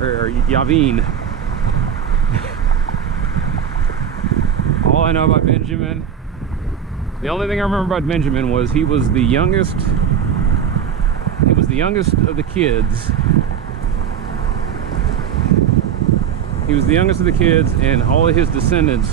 or Yavin. All I know about Benjamin, the only thing I remember about Benjamin was he was the youngest. He was the youngest of the kids. He was the youngest of the kids, and all of his descendants,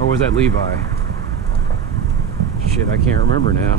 or was that Levi? Shit, I can't remember now.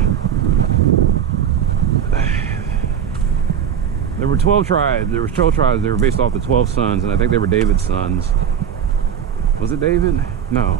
There were 12 tribes. There were 12 tribes. They were based off the 12 sons, and I think they were David's sons. Was it David? No.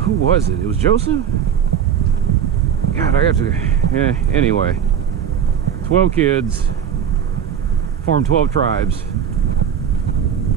Who was it? It was Joseph? God, I got to... Yeah, anyway. 12 kids formed 12 tribes.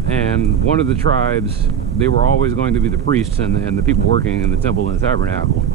And one of the tribes, they were always going to be the priests and the people working in the temple and the tabernacle.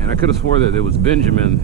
And I could have swore that it was Benjamin,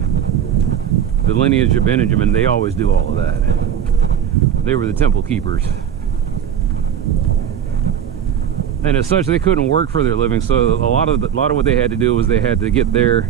the lineage of Benjamin. They always do all of that. They were the temple keepers. And as such, they couldn't work for their living, so a lot of what they had to do was they had to get their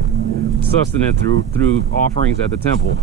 sustenance through offerings at the temple.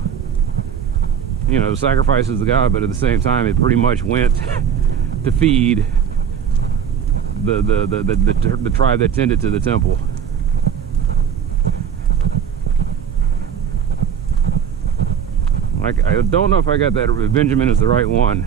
You know, sacrifices to God, but at the same time, it pretty much went to feed the tribe that tended to the temple. Like, I don't know if I got that Benjamin is the right one,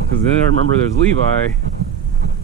because then I remember there's Levi,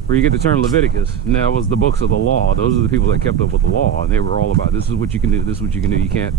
where you get the term Leviticus, and that was the books of the law. Those are the people that kept up with the law, and they were all about this is what you can do, this is what you can do. You can't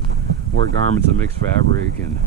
wear garments of mixed fabric, and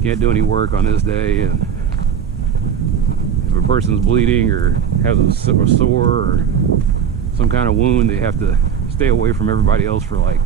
can't do any work on this day, and if a person's bleeding or has a sore or some kind of wound, they have to stay away from everybody else for like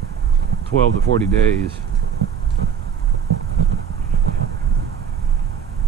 12 to 40 days.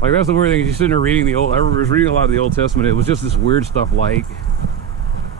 Like, that's the weird thing. You're sitting there reading the old, I was reading a lot of the Old Testament. It was just this weird stuff like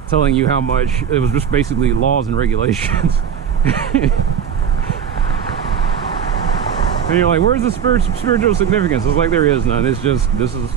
telling you how much, it was just basically laws and regulations. And you're like, where's the spiritual significance? It's like, there is none. It's just, this is,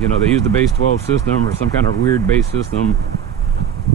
you know, they used the base 12 system or some kind of weird base system,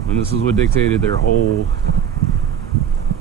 and this is what dictated their whole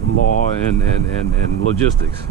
law and logistics.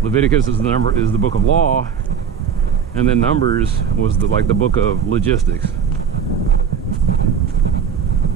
Leviticus is the book of law, and then Numbers was like the book of logistics.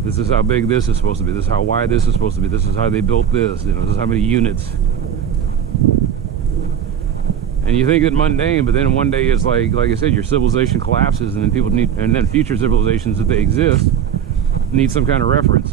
This is how big this is supposed to be. This is how wide this is supposed to be. This is how they built this. You know, this is how many units. And you think it mundane, but then one day it's like I said, your civilization collapses, and then people need, and then future civilizations, if they exist, need some kind of reference.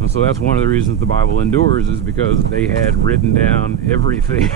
And so that's one of the reasons the Bible endures, is because they had written down everything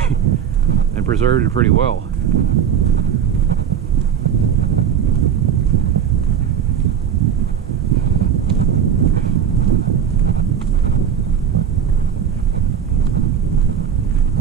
and preserved it pretty well.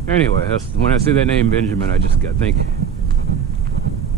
Anyway, that's, when I see that name Benjamin, I just think,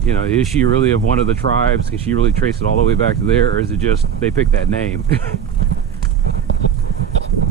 you know, is she really of one of the tribes? Can she really trace it all the way back to there, or is it just they picked that name?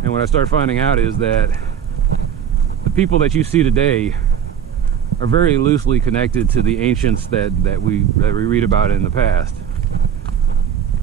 And what I start finding out is that the people that you see today are very loosely connected to the ancients that we read about in the past.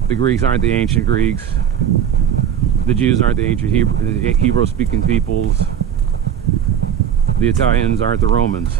The Greeks aren't the ancient Greeks. The Jews aren't the ancient Hebrew-speaking peoples. The Italians aren't the Romans.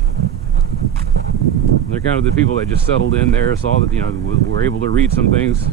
They're kind of the people that just settled in there, saw that, you know, were able to read some things,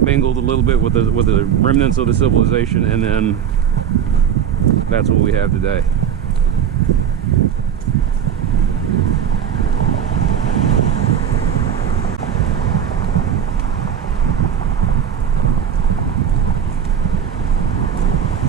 mingled a little bit with the remnants of the civilization, and then that's what we have today.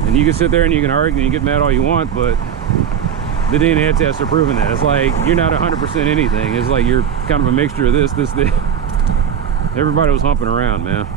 And you can sit there and you can argue and you get mad all you want, but the DNA tests are proving that. It's like, you're not 100% anything. It's like you're kind of a mixture of this. Everybody was humping around, man.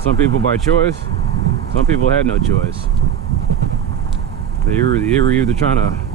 Some people by choice, some people had no choice. They were either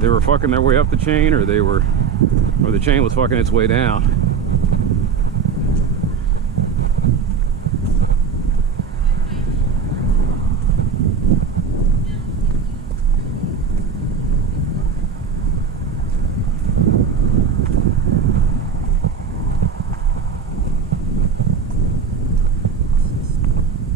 they were fucking their way up the chain, or they were Or the chain was fucking its way down.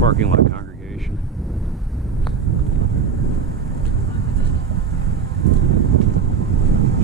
Parking lot congregation.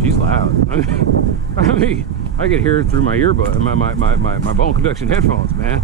She's loud. I mean, I could hear it through my earbud, my bone conduction headphones, man.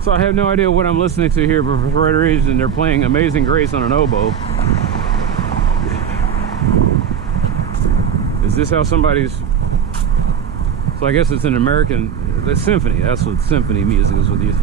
So I have no idea what I'm listening to here, but for whatever reason they're playing Amazing Grace on an oboe. Is this how somebody's... So I guess it's an American... The symphony, that's what symphony music is with you.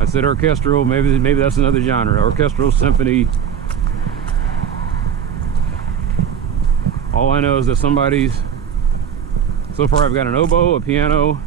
I said orchestral, maybe that's another genre. Orchestral, symphony. All I know is that somebody's... So far I've got an oboe, a piano.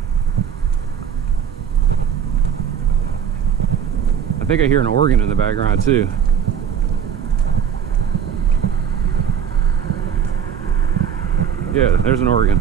I think I hear an organ in the background too. Yeah, there's an organ.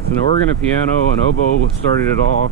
It's an organ, a piano, an oboe started it off.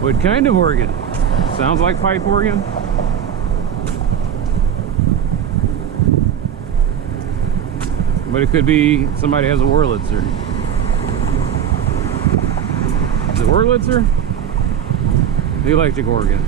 What kind of organ? Sounds like pipe organ. But it could be somebody has a Wurlitzer. Is it Wurlitzer? The electric organ.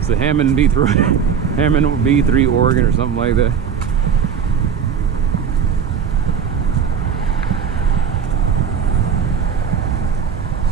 It's a Hammond B3 Hammond B3 organ or something like that.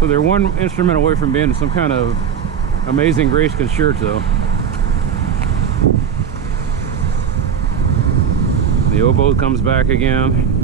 So they're one instrument away from being some kind of Amazing Grace concerto. The oboe comes back again.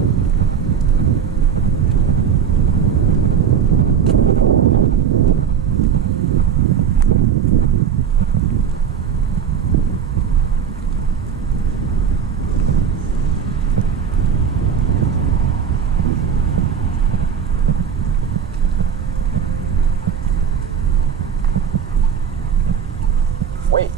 Wait.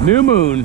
New moon. You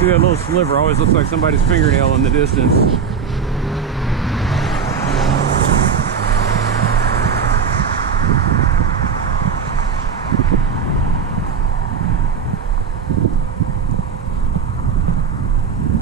see that little sliver? Always looks like somebody's fingernail in the distance.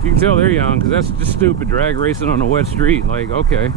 You can tell they're young because that's just stupid drag racing on a wet street. Like, okay.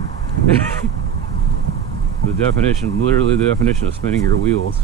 The definition, literally the definition of spinning your wheels.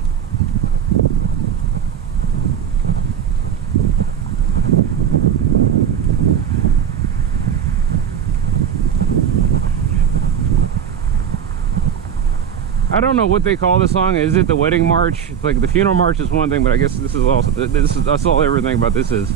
I don't know what they call the song. Is it the wedding march? It's like the funeral march is one thing, but I guess this is also that's all everything about this is.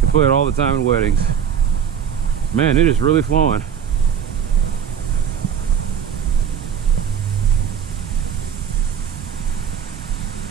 They play it all the time in weddings. Man, it is really flowing.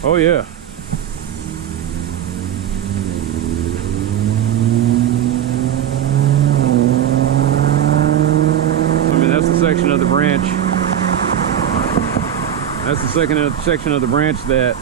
Oh yeah. I mean, that's the section of the branch. That's the second section of the branch that...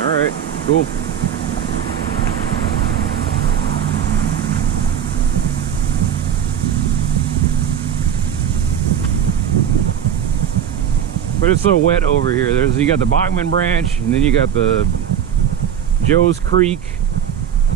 All right, cool. But it's so wet over here. You got the Bachman Branch, and then you got the Joe's Creek,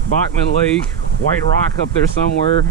Bachman Lake, White Rock up there somewhere.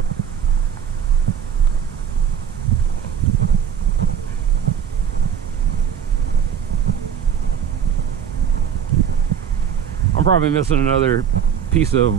probably missing another piece of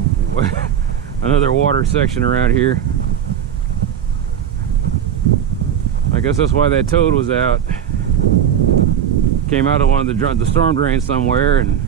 another water section around here. I guess that's why that toad was out. Came out of one of the storm drains somewhere and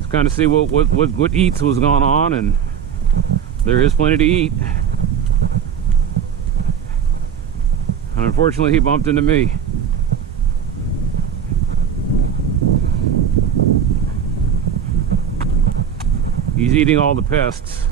just kind of see what eats was going on, and there is plenty to eat. And unfortunately, he bumped into me. He's eating all the pests.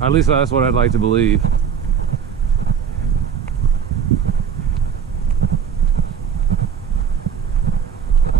At least that's what I'd like to believe.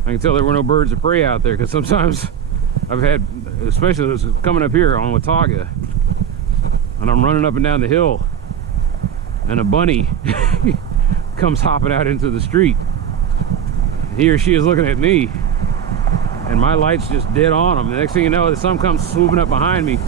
I can tell there were no birds of prey out there, because sometimes I've had, especially coming up here on Watauga, and I'm running up and down the hill, and a bunny comes hopping out into the street. He or she is looking at me, and my light's just dead on them. The next thing you know, the sun comes swooping up behind me,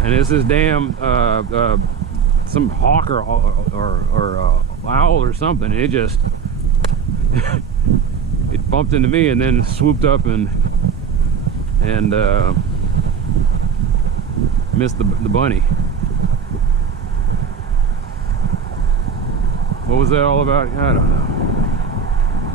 and it's this damn some hawk or owl or something. And it just it bumped into me and then swooped up and missed the bunny. What was that all about? I don't know.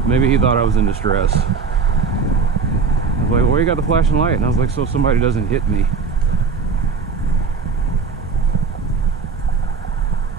Maybe he thought I was in distress. I was like, well, you got the flashing light? And I was like, so somebody doesn't hit me.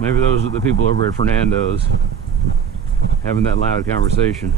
Maybe those are the people over at Fernando's having that loud conversation.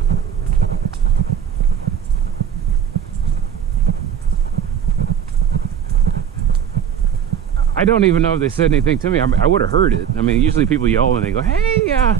I don't even know if they said anything to me. I would have heard it. I mean, usually people yell and they go, hey,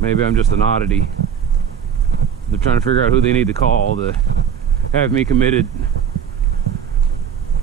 maybe I'm just an oddity. They're trying to figure out who they need to call to have me committed.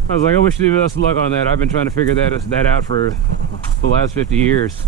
I was like, I wish you the best of luck on that. I've been trying to figure that out for the last 50 years.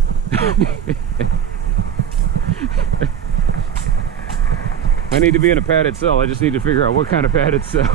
I need to be in a padded cell. I just need to figure out what kind of padded cell.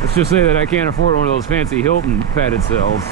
Let's just say that I can't afford one of those fancy Hilton padded cells.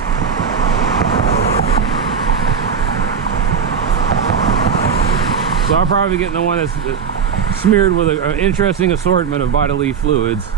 So I'll probably be getting the one that's smeared with an interesting assortment of bodily fluids.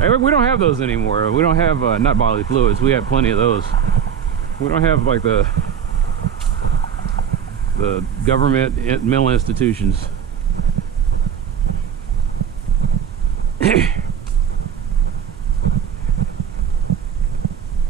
We don't have those anymore. We don't have, not bodily fluids, we have plenty of those. We don't have like the government mental institutions.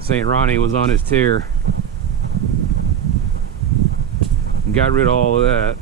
St. Ronnie was on his tear. Got rid of all of that.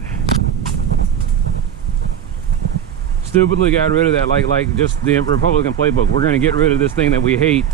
Stupidly got rid of that, like just the Republican playbook. We're going to get rid of this thing that we hate,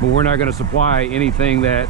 but we're not going to supply anything that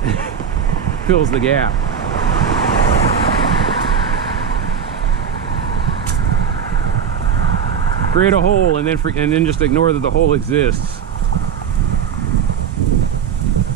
fills the gap. Create a hole and then just ignore that the hole exists.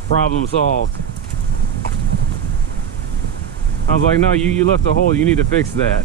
Problem solved. I was like, no, you left a hole, you need to fix that.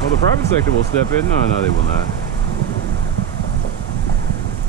Well, the private sector will step in. No, they will not.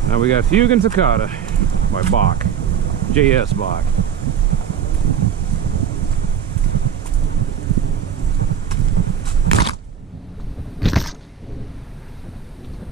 Now we got Fugue and Toccata by Bach. J.S. Bach.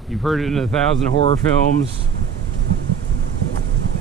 You've heard it in 1,000 horror films.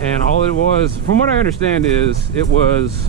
And all it was, from what I understand, is it was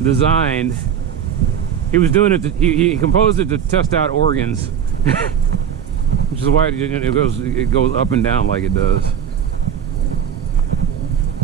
designed. He was doing it. He composed it to test out organs, which is why it goes up and down like it does.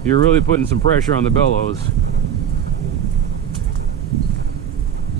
You're really putting some pressure on the bellows.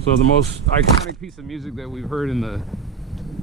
So the most iconic piece of music that we've heard in the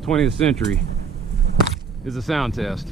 20th century is a sound test.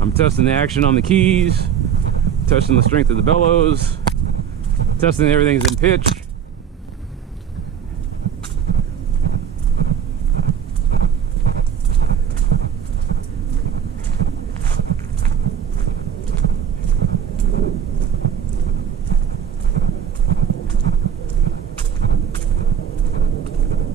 I'm testing the action on the keys, testing the strength of the bellows, testing everything's in pitch.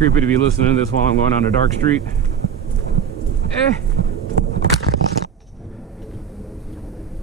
creepy to be listening to this while I'm going on a dark street. I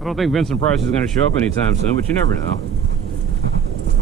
don't think Vincent Price is going to show up anytime soon, but you never know.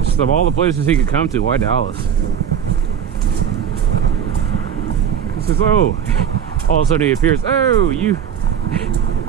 Just of all the places he could come to, why Dallas? He says, oh, all of a sudden he appears, oh, you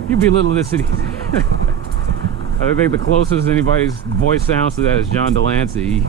belittle this city. I think the closest anybody's voice sounds to that is John Delancey.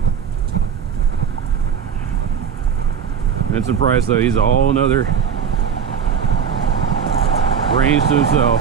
Vincent Price, though, he's a whole nother range to himself.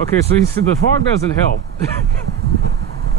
Okay, so you see, the fog doesn't help.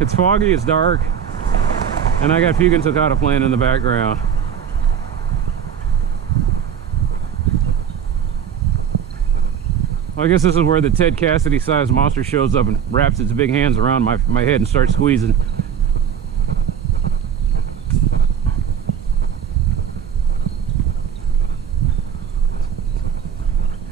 It's foggy, it's dark, and I got Fugue and Toccata playing in the background. Well, I guess this is where the Ted Cassidy-sized monster shows up and wraps its big hands around my head and starts squeezing.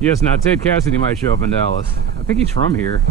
Yes, now Ted Cassidy might show up in Dallas. I think he's from here.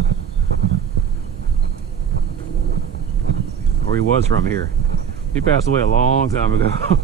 Or he was from here. He passed away a long time ago.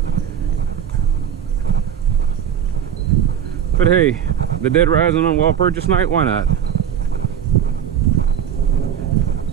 But hey, the dead rising on Walpurgis Night, why not?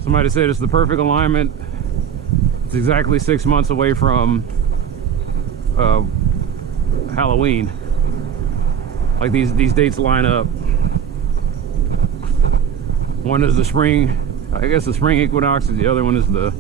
Somebody said it's the perfect alignment. It's exactly 6 months away from Halloween. Like these dates line up. One is the spring, I guess the spring equinox, and the other one is the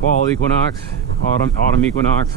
fall equinox, autumn equinox.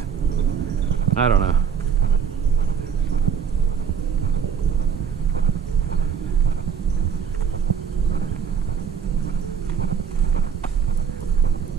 I don't know.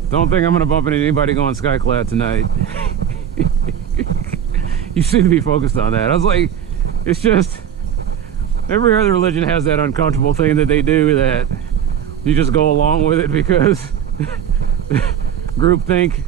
Don't think I'm gonna bump into anybody going skyclad tonight. You seem to be focused on that. I was like, it's just, every other religion has that uncomfortable thing that they do that you just go along with it because groupthink.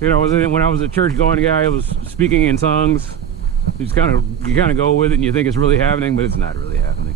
You know, when I was a church going guy, I was speaking in tongues. You kind of go with it and you think it's really happening, but it's not really happening.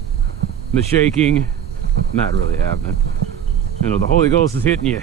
The shaking, not really happening. You know, the Holy Ghost is hitting you.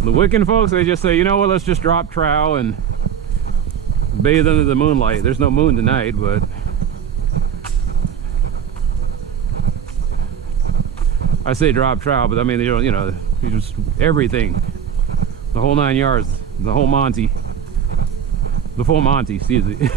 The Wiccan folks, they just say, you know what, let's just drop trow and bathe under the moonlight. There's no moon tonight, but I say drop trout, but I mean, you know, you just everything, the whole 9 yards, the whole Monty, the full Monty, excuse me.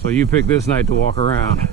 So you picked this night to walk around.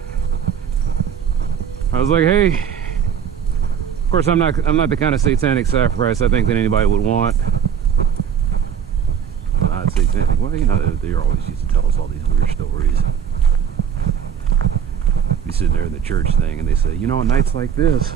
I was like, hey, of course I'm not the kind of satanic sacrifice I think that anybody would want. Well, not satanic. Well, you know, they always used to tell us all these weird stories. Be sitting there in the church thing and they say, you know, on nights like this,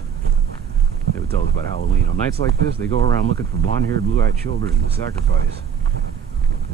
they would tell us about Halloween. On nights like this, they go around looking for blonde-haired, blue-eyed children to sacrifice.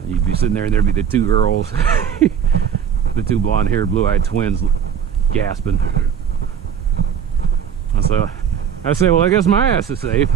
And you'd be sitting there and there'd be the two girls. The two blonde-haired, blue-eyed twins gasping. So I say, well, I guess my ass is safe.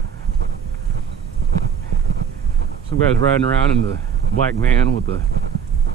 Some guy's riding around in the black van with the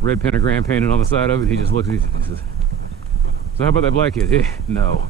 red pentagram painted on the side of it. He just looks at me, he says, so how about that black kid? No.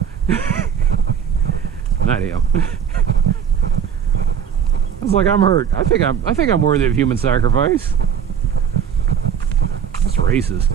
Not him. I was like, I'm hurt. I think I'm worthy of human sacrifice. That's racist.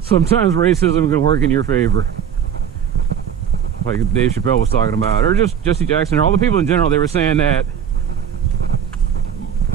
Sometimes racism can work in your favor, like Dave Chappelle was talking about, or just Jesse Jackson, or all the people in general. They were saying that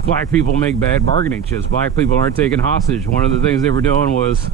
black people make bad bargaining chips. Black people aren't taken hostage. One of the things they were doing was,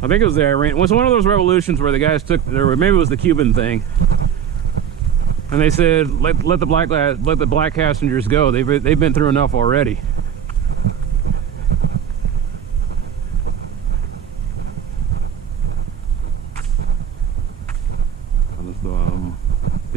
I think it was the Iran, it was one of those revolutions where the guys took, or maybe it was the Cuban thing, and they said, let the black passengers go. They've been through enough already.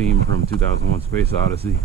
theme from 2001: Space Odyssey.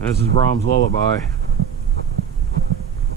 This is Brahms' Lullaby.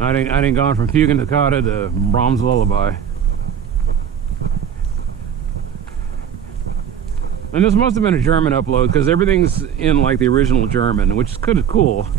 I didn't gone from Fugue and Toccata to Brahms' Lullaby. And this must have been a German upload because everything's in like the original German, which is kind of cool.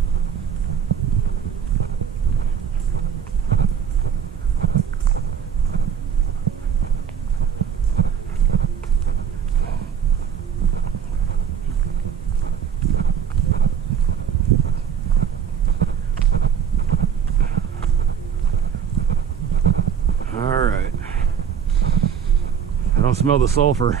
Smell the sulfur.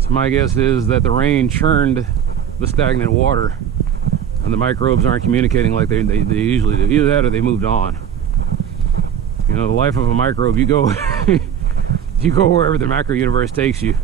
So my guess is that the rain churned the stagnant water and the microbes aren't communicating like they usually do. Either that or they moved on. You know, the life of a microbe, you go you go wherever the macro universe takes you.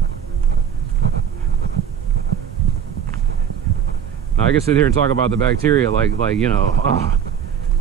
Now I can sit here and talk about the bacteria like you know, oh,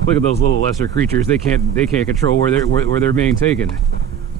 look at those little lesser creatures. They can't control where they're being taken.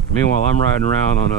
Meanwhile, I'm riding around on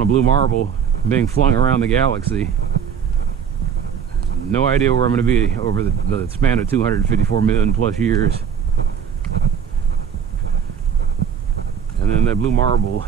a blue marble being flung around the galaxy. No idea where I'm going to be over the span of 254 million plus years. And then that blue marble,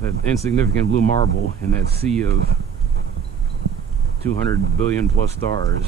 that insignificant blue marble in that sea of 200 billion plus stars,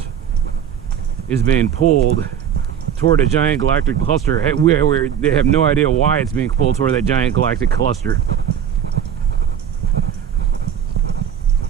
is being pulled toward a giant galactic cluster. They have no idea why it's being pulled toward that giant galactic cluster.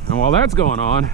And while that's going on,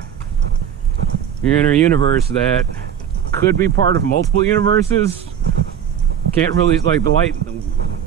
you're in a universe that could be part of multiple universes. Can't really, like, the light,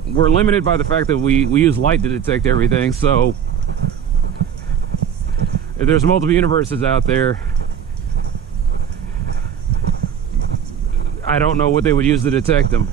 we're limited by the fact that we use light to detect everything. So if there's multiple universes out there, I don't know what they would use to detect them.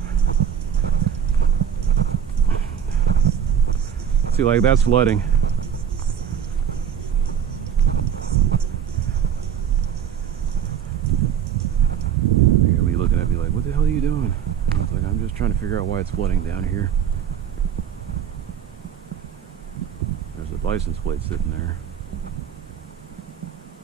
See, like, that's flooding. They're gonna be looking at me like, what the hell are you doing? And I was like, I'm just trying to figure out why it's flooding down here. There's a license plate sitting there.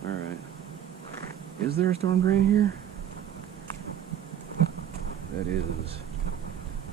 Alright. Is there a storm drain here? That is.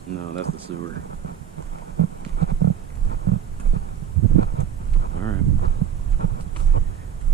No, that's the sewer. Alright.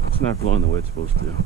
It's not flowing the way it's supposed to.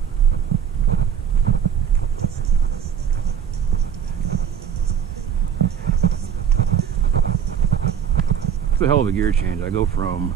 It's a hell of a gear change. I go from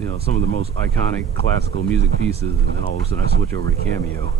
you know, some of the most iconic classical music pieces, and then all of a sudden I switch over to Cameo.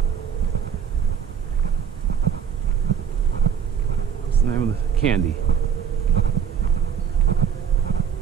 What's the name of the Candy?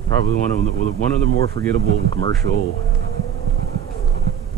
Probably one of the more forgettable commercial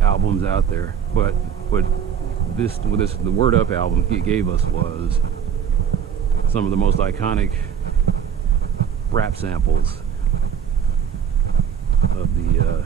albums out there. But what the Word Up album he gave us was some of the most iconic rap samples of the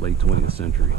late 20th century.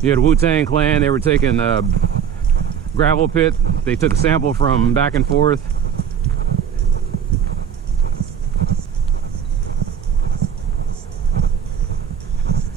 You had Wu-Tang Clan. They were taking Gravel Pit. They took a sample from Back and Forth.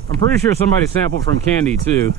I'm pretty sure somebody sampled from Candy too.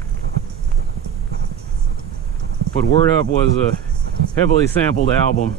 But Word Up was a heavily sampled album.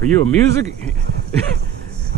Are you a music? I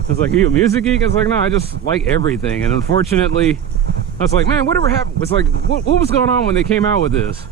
was like, are you a music geek? I was like, no, I just like everything. And unfortunately, I was like, man, whatever happened? It's like, what was going on when they came out with this?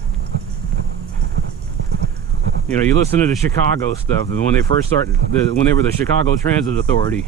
You know, you listen to the Chicago stuff, and when they first started, when they were the Chicago Transit Authority,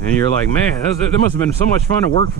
and you're like, man, that must have been so much fun to work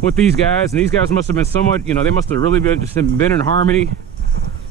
with these guys, and these guys must have been so much, you know, they must have really been in harmony.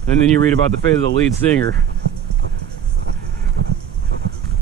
And then you read about the fate of the lead singer.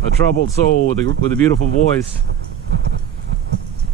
A troubled soul with a beautiful voice.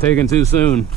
taken too soon,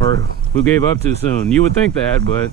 or who gave up too soon. You would think that, but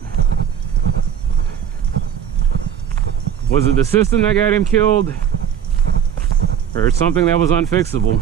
was it the system that got him killed, or something that was unfixable?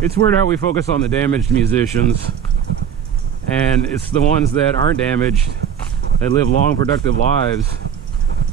It's weird how we focus on the damaged musicians, and it's the ones that aren't damaged, that live long, productive lives,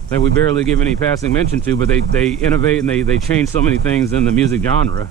that we barely give any passing mention to, but they innovate and they change so many things in the music genre.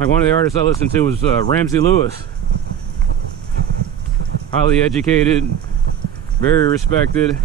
Like one of the artists I listened to was Ramsey Lewis. Highly educated, very respected,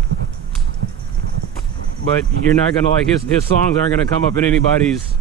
but you're not gonna like his songs aren't gonna come up in anybody's.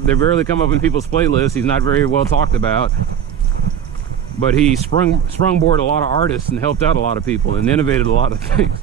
They barely come up in people's playlists. He's not very well talked about, but he sprungboard a lot of artists and helped out a lot of people and innovated a lot of things.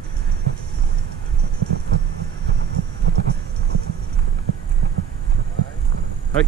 Hey,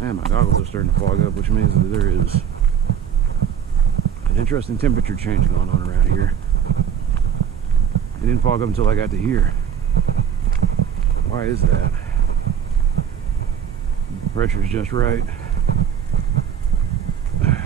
man, my goggles are starting to fog up, which means that there is an interesting temperature change going on around here. It didn't fog up until I got to here. Why is that? Pressure's just right. The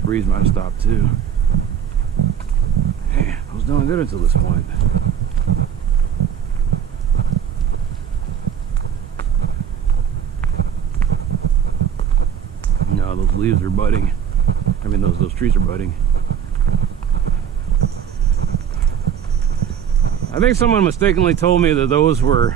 breeze might have stopped too. Man, I was doing good until this point. No, those leaves are budding. I mean, those trees are budding. I think someone mistakenly told me that those were,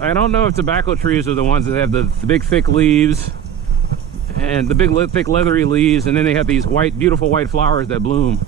I don't know if tobacco trees are the ones that have the big thick leaves and the big thick leathery leaves, and then they have these white, beautiful white flowers that bloom.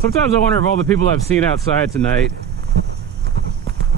Sometimes I wonder if all the people I've seen outside tonight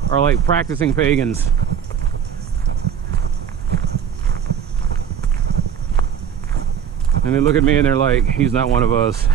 are like practicing pagans. And they look at me and they're like, he's not one of us.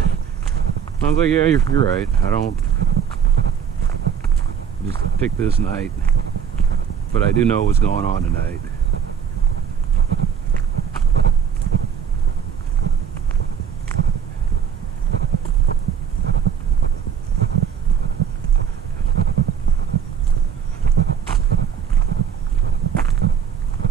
I was like, yeah, you're right. I don't just pick this night, but I do know what's going on tonight.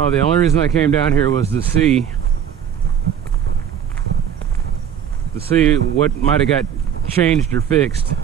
Oh, the only reason I came down here was to see what might have got changed or fixed.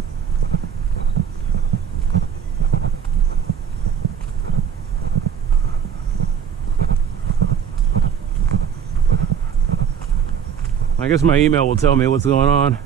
I guess my email will tell me what's going on.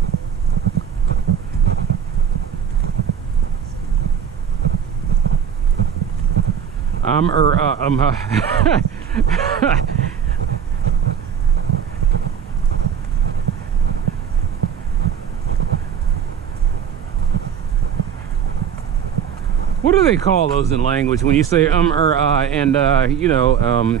What do they call those in language when you say and you know,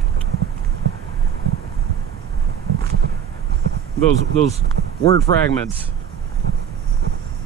those word fragments,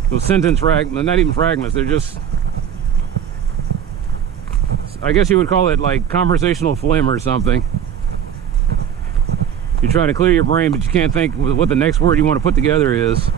those sentence fragments, not even fragments, they're just, I guess you would call it like conversational phlegm or something. You're trying to clear your brain, but you can't think what the next word you want to put together is.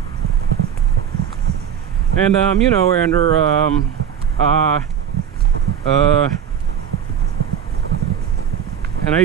And you know, under and I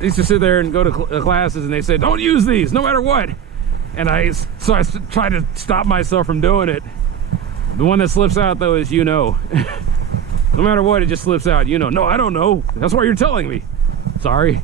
used to sit there and go to classes, and they said, don't use these no matter what. And I try to stop myself from doing it. The one that slips out though is, you know. No matter what, it just slips out, you know. No, I don't know. That's why you're telling me. Sorry.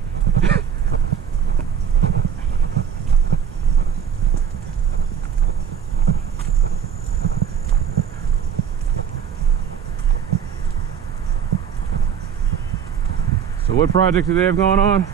So what project do they have going on?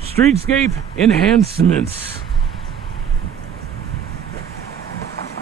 Streetscape enhancements.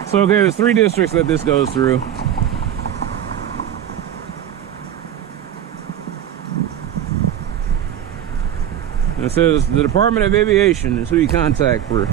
So okay, there's 3 districts that this goes through. And it says the Department of Aviation is who you contact for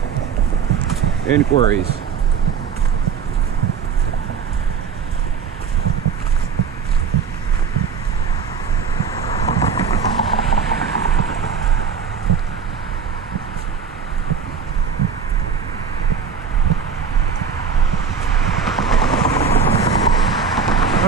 inquiries.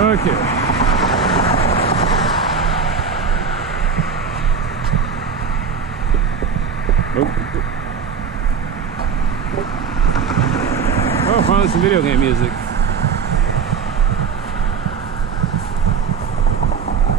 Okay. Oh, finally some video game music.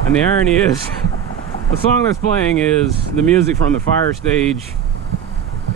And the irony is, the song that's playing is the music from the fire stage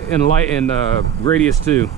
in Radius 2.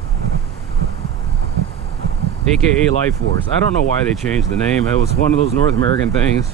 AKA Life Force. I don't know why they changed the name. It was one of those North American things.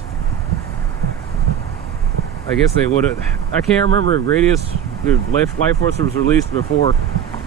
I guess they would have. I can't remember if Life Force was released before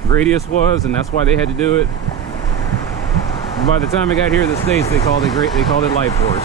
Radius was, and that's why they had to do it. By the time it got here to the States, they called it Life Force.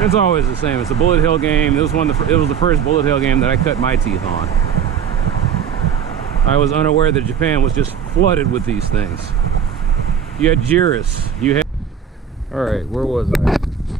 It's always the same. It's a Bullet Hill game. It was the first Bullet Hill game that I cut my teeth on. I was unaware that Japan was just flooded with these things. You had Jiris. You had. All right, where was I?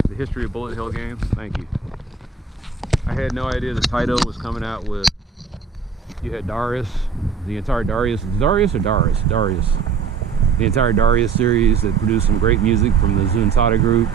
The history of Bullet Hill games. Thank you. I had no idea the Taito was coming out with. You had Darius, the entire Darius. Darius or Darius? Darius. The entire Darius series that produced some great music from the Zuntata group.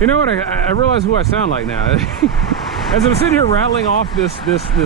You know what? I realize who I sound like now. As I'm sitting here rattling off this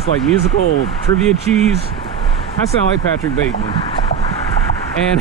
like musical trivia cheese, I sound like Patrick Bateman. And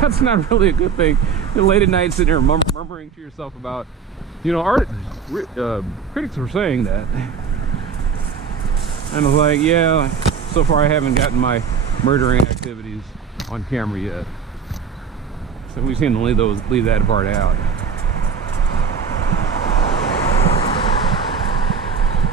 that's not really a good thing. Late at night, sitting here murmuring to yourself about, you know, critics were saying that. And I was like, yeah, so far I haven't gotten my murdering activities on camera yet. So we seem to leave that part out.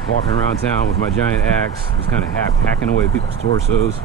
Walking around town with my giant axe, just kind of hacking away at people's torsos.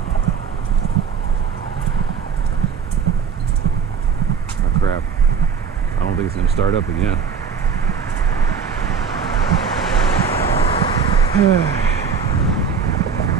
Oh crap. I don't think it's going to start up again.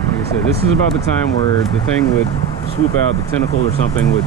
Like I said, this is about the time where the thing would swoop out, the tentacle or something would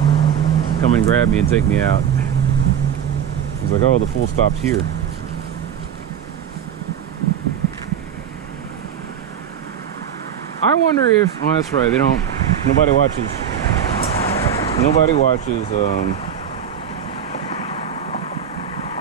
come and grab me and take me out. It's like, oh, the full stop's here. I wonder if, oh, that's right, nobody watches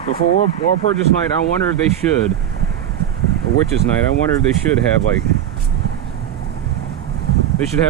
before Walpurgis Night. I wonder if they should, or Witches Night, I wonder if they should have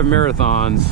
marathons.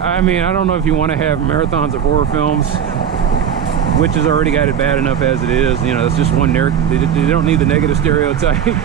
I mean, I don't know if you want to have marathons of horror films. Witches already got it bad enough as it is. You know, it's just one narrative. They don't need the negative stereotype.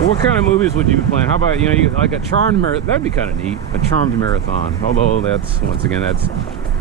What kind of movies would you be playing? How about, you know, like a charmed marathon? That'd be kind of neat. A charmed marathon. Although that's, once again, that's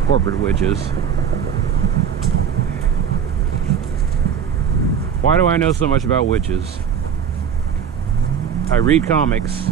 corporate witches. Why do I know so much about witches? I read comics.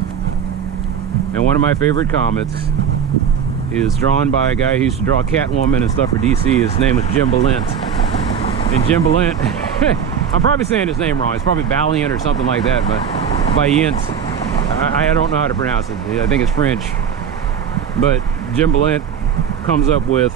And one of my favorite comics is drawn by a guy who used to draw Catwoman and stuff for DC. His name is Jim Balint. And Jim Balint, I'm probably saying his name wrong. It's probably Valiant or something like that, but by Yent. I don't know how to pronounce it. I think it's French. But Jim Balint comes up with,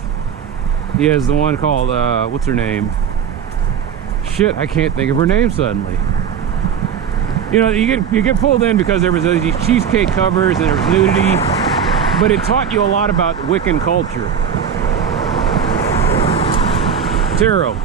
he has the one called, what's her name? Shit, I can't think of her name suddenly. You know, you get pulled in because there was these cheesecake covers and there was nudity, but it taught you a lot about Wiccan culture. Tarot.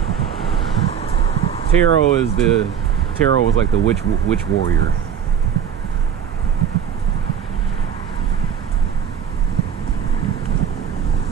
Tarot was like the witch warrior.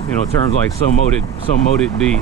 You know, terms like so mote it be.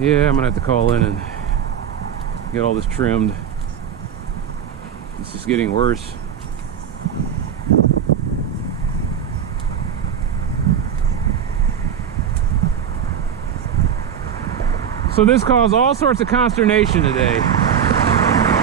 Yeah, I'm gonna have to call in and get all this trimmed. It's just getting worse. So this caused all sorts of consternation today.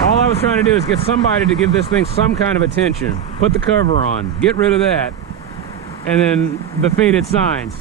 All I was trying to do is get somebody to give this thing some kind of attention. Put the cover on, get rid of that, and then the faded signs.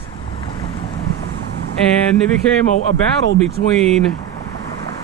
And it became a battle between,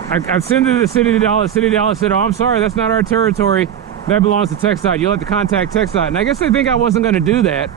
I sent it to the City of Dallas. City of Dallas said, oh, I'm sorry, that's not our territory. That belongs to TxDOT. You'll have to contact TxDOT. And I guess they think I wasn't gonna do that.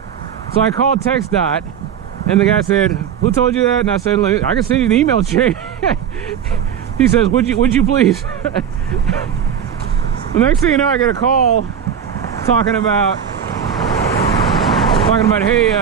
So I called TxDOT, and the guy said, who told you that? And I said, I can send you the email chain. He says, would you please? The next thing you know, I get a call talking about, hey,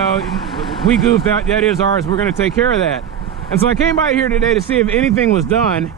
we goofed out, that is ours, we're gonna take care of that. And so I came by here today to see if anything was done.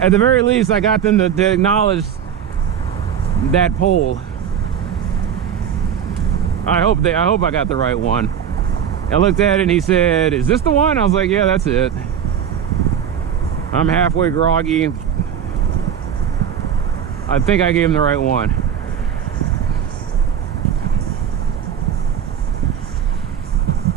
At the very least, I got them to acknowledge that pole. I hope I got the right one. I looked at it and he said, is this the one? I was like, yeah, that's it. I'm halfway groggy. I think I gave him the right one.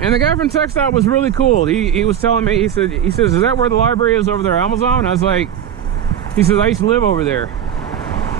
And the guy from TxDOT was really cool. He was telling me, he says, is that where the library is over there, Amazon? I was like, he says, I used to live over there.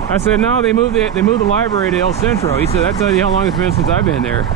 I said, no, they moved the library to El Centro. He said, that tells you how long it's been since I've been there.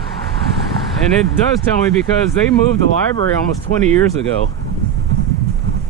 And it does tell me because they moved the library almost 20 years ago.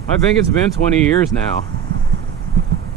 I think it's been 20 years now.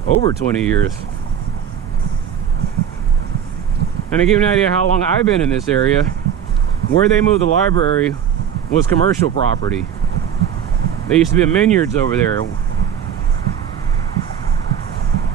Over 20 years. And to give you an idea how long I've been in this area, where they moved the library was commercial property. There used to be a Minyards over there.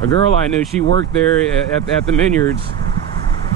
A girl I knew, she worked there at the Minyards.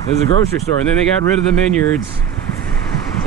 It was a grocery store, and then they got rid of the Minyards,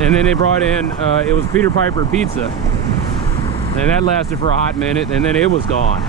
and then they brought in, it was Peter Piper Pizza. And that lasted for a hot minute, and then it was gone.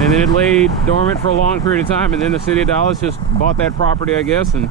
And then it laid dormant for a long period of time, and then the City of Dallas just bought that property, I guess, and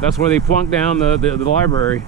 that's where they plunked down the library.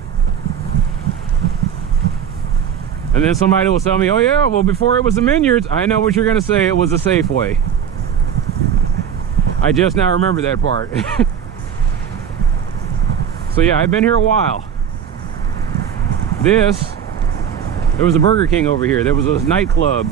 And then somebody will tell me, oh yeah, well before it was the Minyards, I know what you're gonna say, it was a Safeway. I just now remember that part. So yeah, I've been here a while. There was a Burger King over here. There was a nightclub.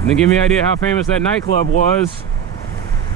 And to give me an idea how famous that nightclub was,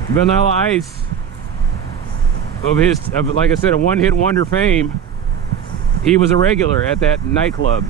Vanilla Ice, of like I said, a one-hit wonder fame, he was a regular at that nightclub.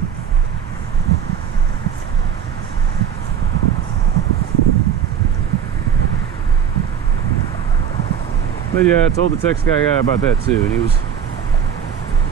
But yeah, I told the text guy about that too, and he was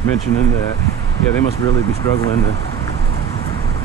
mentioning that, yeah, they must really be struggling to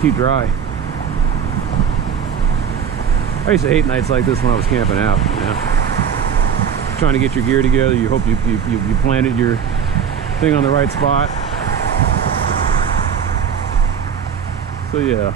keep dry. I used to hate nights like this when I was camping out, you know? Trying to get your gear together, you hope you planted your thing on the right spot. So yeah.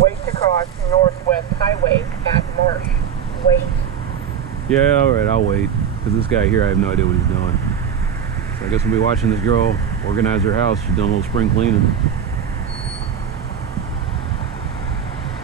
Wait to cross Northwest Highway at Marsh. Wait. Yeah, all right, I'll wait. Because this guy here, I have no idea what he's doing. So I guess we'll be watching this girl organize her house. She's doing a little spring cleaning.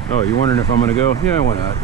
Oh, you're wondering if I'm gonna go? Yeah, why not?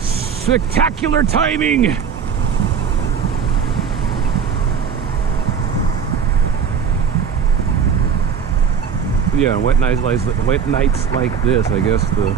Spectacular timing! Yeah, wet nights like this, I guess the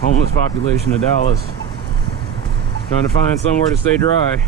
homeless population of Dallas trying to find somewhere to stay dry.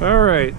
All right,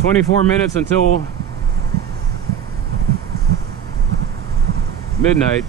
24 minutes until midnight.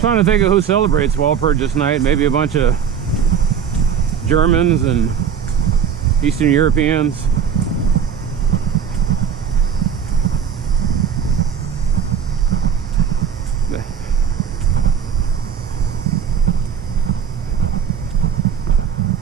Trying to think of who celebrates Walpurgis Night. Maybe a bunch of Germans and Eastern Europeans.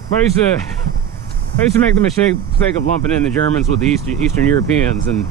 But I used to make the mistake of lumping in the Germans with the Eastern Europeans, and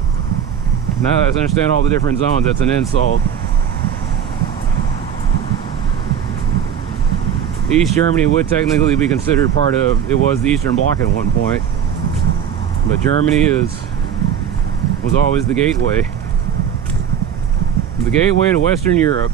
now that I understand all the different zones, that's an insult. East Germany would technically be considered part of, it was the Eastern Bloc at one point, but Germany was always the gateway to Western Europe.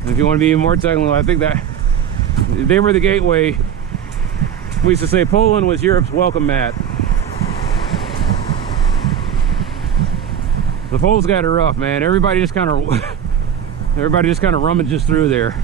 And if you want to be even more technical, I think that they were the gateway. We used to say Poland was Europe's welcome mat. The Poles got it rough, man. Everybody just kind of rummages through there.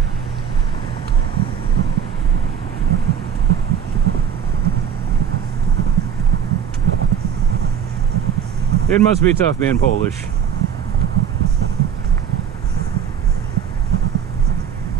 It must be tough being Polish.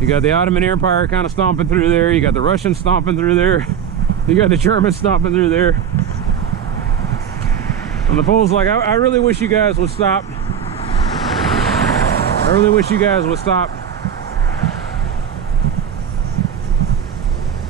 You got the Ottoman Empire kind of stomping through there. You got the Russians stomping through there. You got the Germans stomping through there. And the Poles like, I really wish you guys would stop. I really wish you guys would stop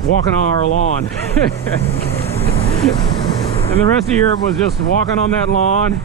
walking on our lawn. And the rest of Europe was just walking on that lawn,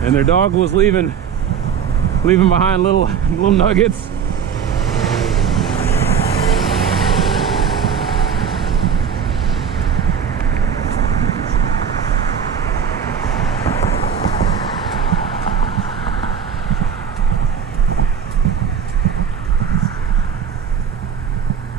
and their dog was leaving behind little nuggets.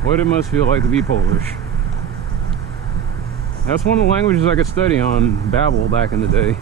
What it must feel like to be Polish. That's one of the languages I could study on Babbel back in the day.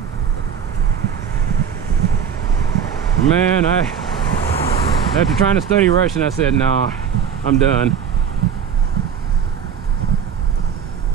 Man, after trying to study Russian, I said, nah, I'm done.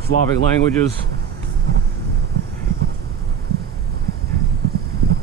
Slavic languages,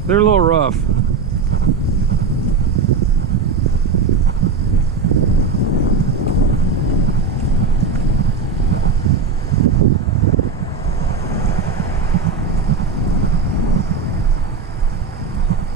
they're a little rough.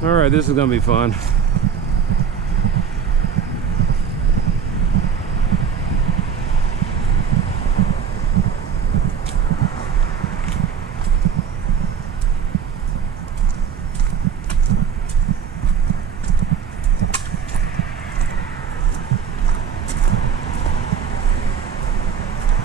All right, this is gonna be fun.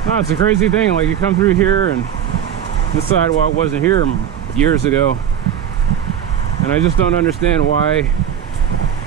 No, it's a crazy thing. Like, you come through here, and this sidewalk wasn't here years ago. And I just don't understand why,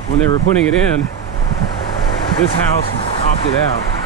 when they were putting it in, this house opted out.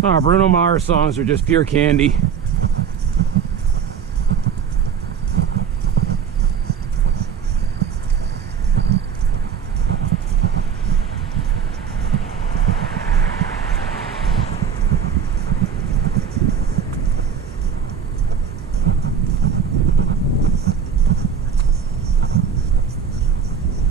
Oh, Bruno Mars songs are just pure candy.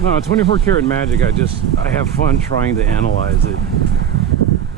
No, 24 karat magic, I have fun trying to analyze it.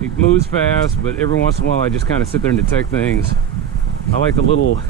It moves fast, but every once in a while I just kind of sit there and detect things. I like the little,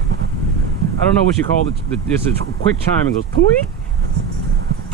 I don't know what you call it, it's a quick chime and goes point,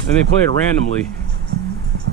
and they play it randomly.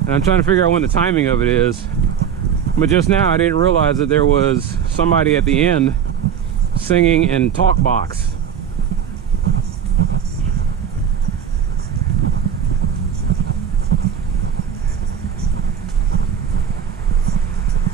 And I'm trying to figure out when the timing of it is. But just now I didn't realize that there was somebody at the end singing in talk box.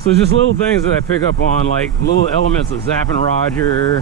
So it's just little things that I pick up on, like little elements of Zapp and Roger,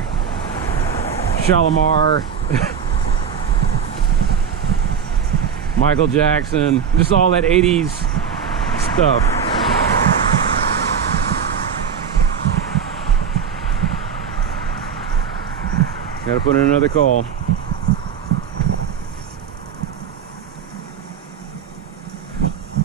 Shalimar, Michael Jackson, just all that 80s stuff. Gotta put in another call.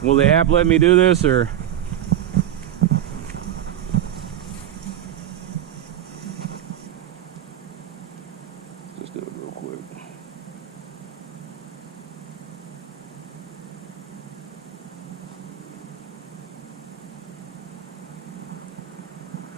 Will the app let me do this, or? Just do it real quick.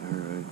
All right.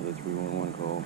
Another 311 call.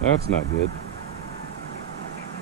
That's not good.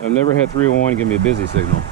I've never had 301 give me a busy signal.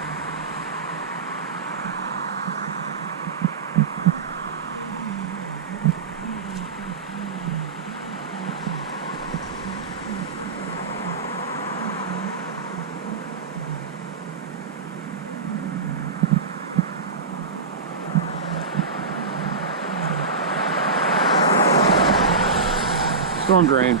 Storm drain.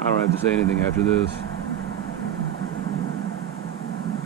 I don't have to say anything after this.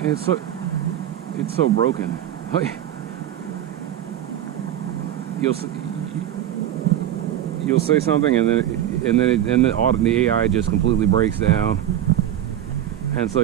It's so broken. You'll say something and then the AI just completely breaks down, and so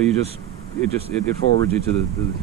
it forwards you to the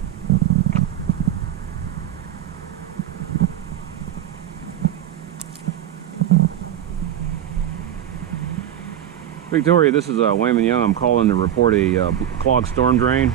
Victoria, this is Wayman Young. I'm calling to report a clogged storm drain.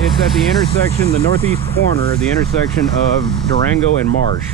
It's at the intersection, the northeast corner of the intersection of Durango and Marsh.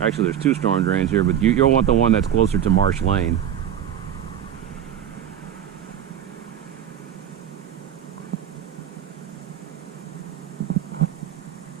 Actually, there's two storm drains here, but you'll want the one that's closer to Marsh Lane.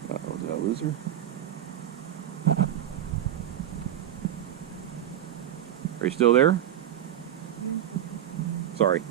Uh-oh, did I lose her? Are you still there? Sorry.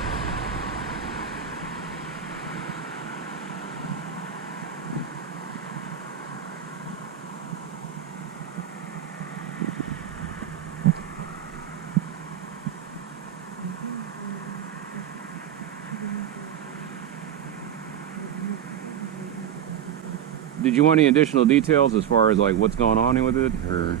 Did you want any additional details as far as like what's going on with it, or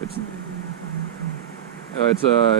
it's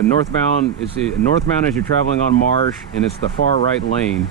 northbound? It's northbound as you're traveling on Marsh, and it's the far right lane.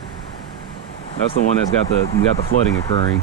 That's the one that's got the flooding occurring.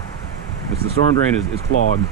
It's the storm drain is clogged.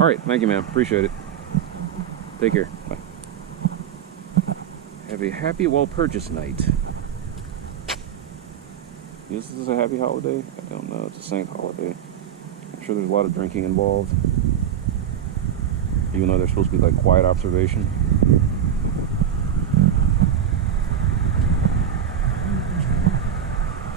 All right, thank you, ma'am. Appreciate it. Take care. Bye. Have a happy Walpurgis Night. Is this a happy holiday? I don't know. It's a saint holiday. I'm sure there's a lot of drinking involved, even though there's supposed to be like quiet observation.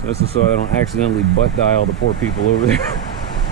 So this is so I don't accidentally butt dial the poor people over there.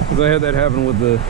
Because I had that happen with the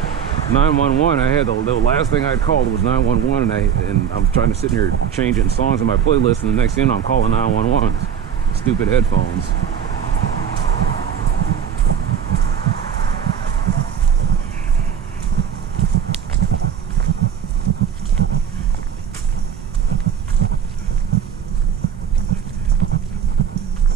911. I had the last thing I'd called was 911, and I was trying to sit here changing songs in my playlist, and the next thing I'm calling 911. Stupid headphones.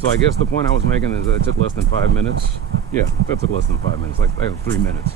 So I guess the point I was making is that it took less than 5 minutes. Yeah, that took less than 5 minutes, like 3 minutes.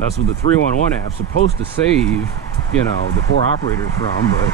That's what the 311 app's supposed to save, you know, the poor operators from, but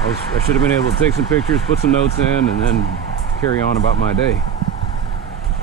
I should have been able to take some pictures, put some notes in, and then carry on about my day.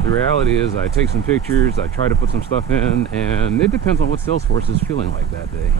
The reality is I take some pictures, I try to put some stuff in, and it depends on what Salesforce is feeling like that day.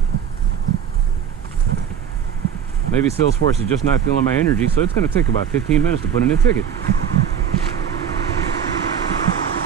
Maybe Salesforce is just not feeling my energy, so it's going to take about 15 minutes to put in a ticket.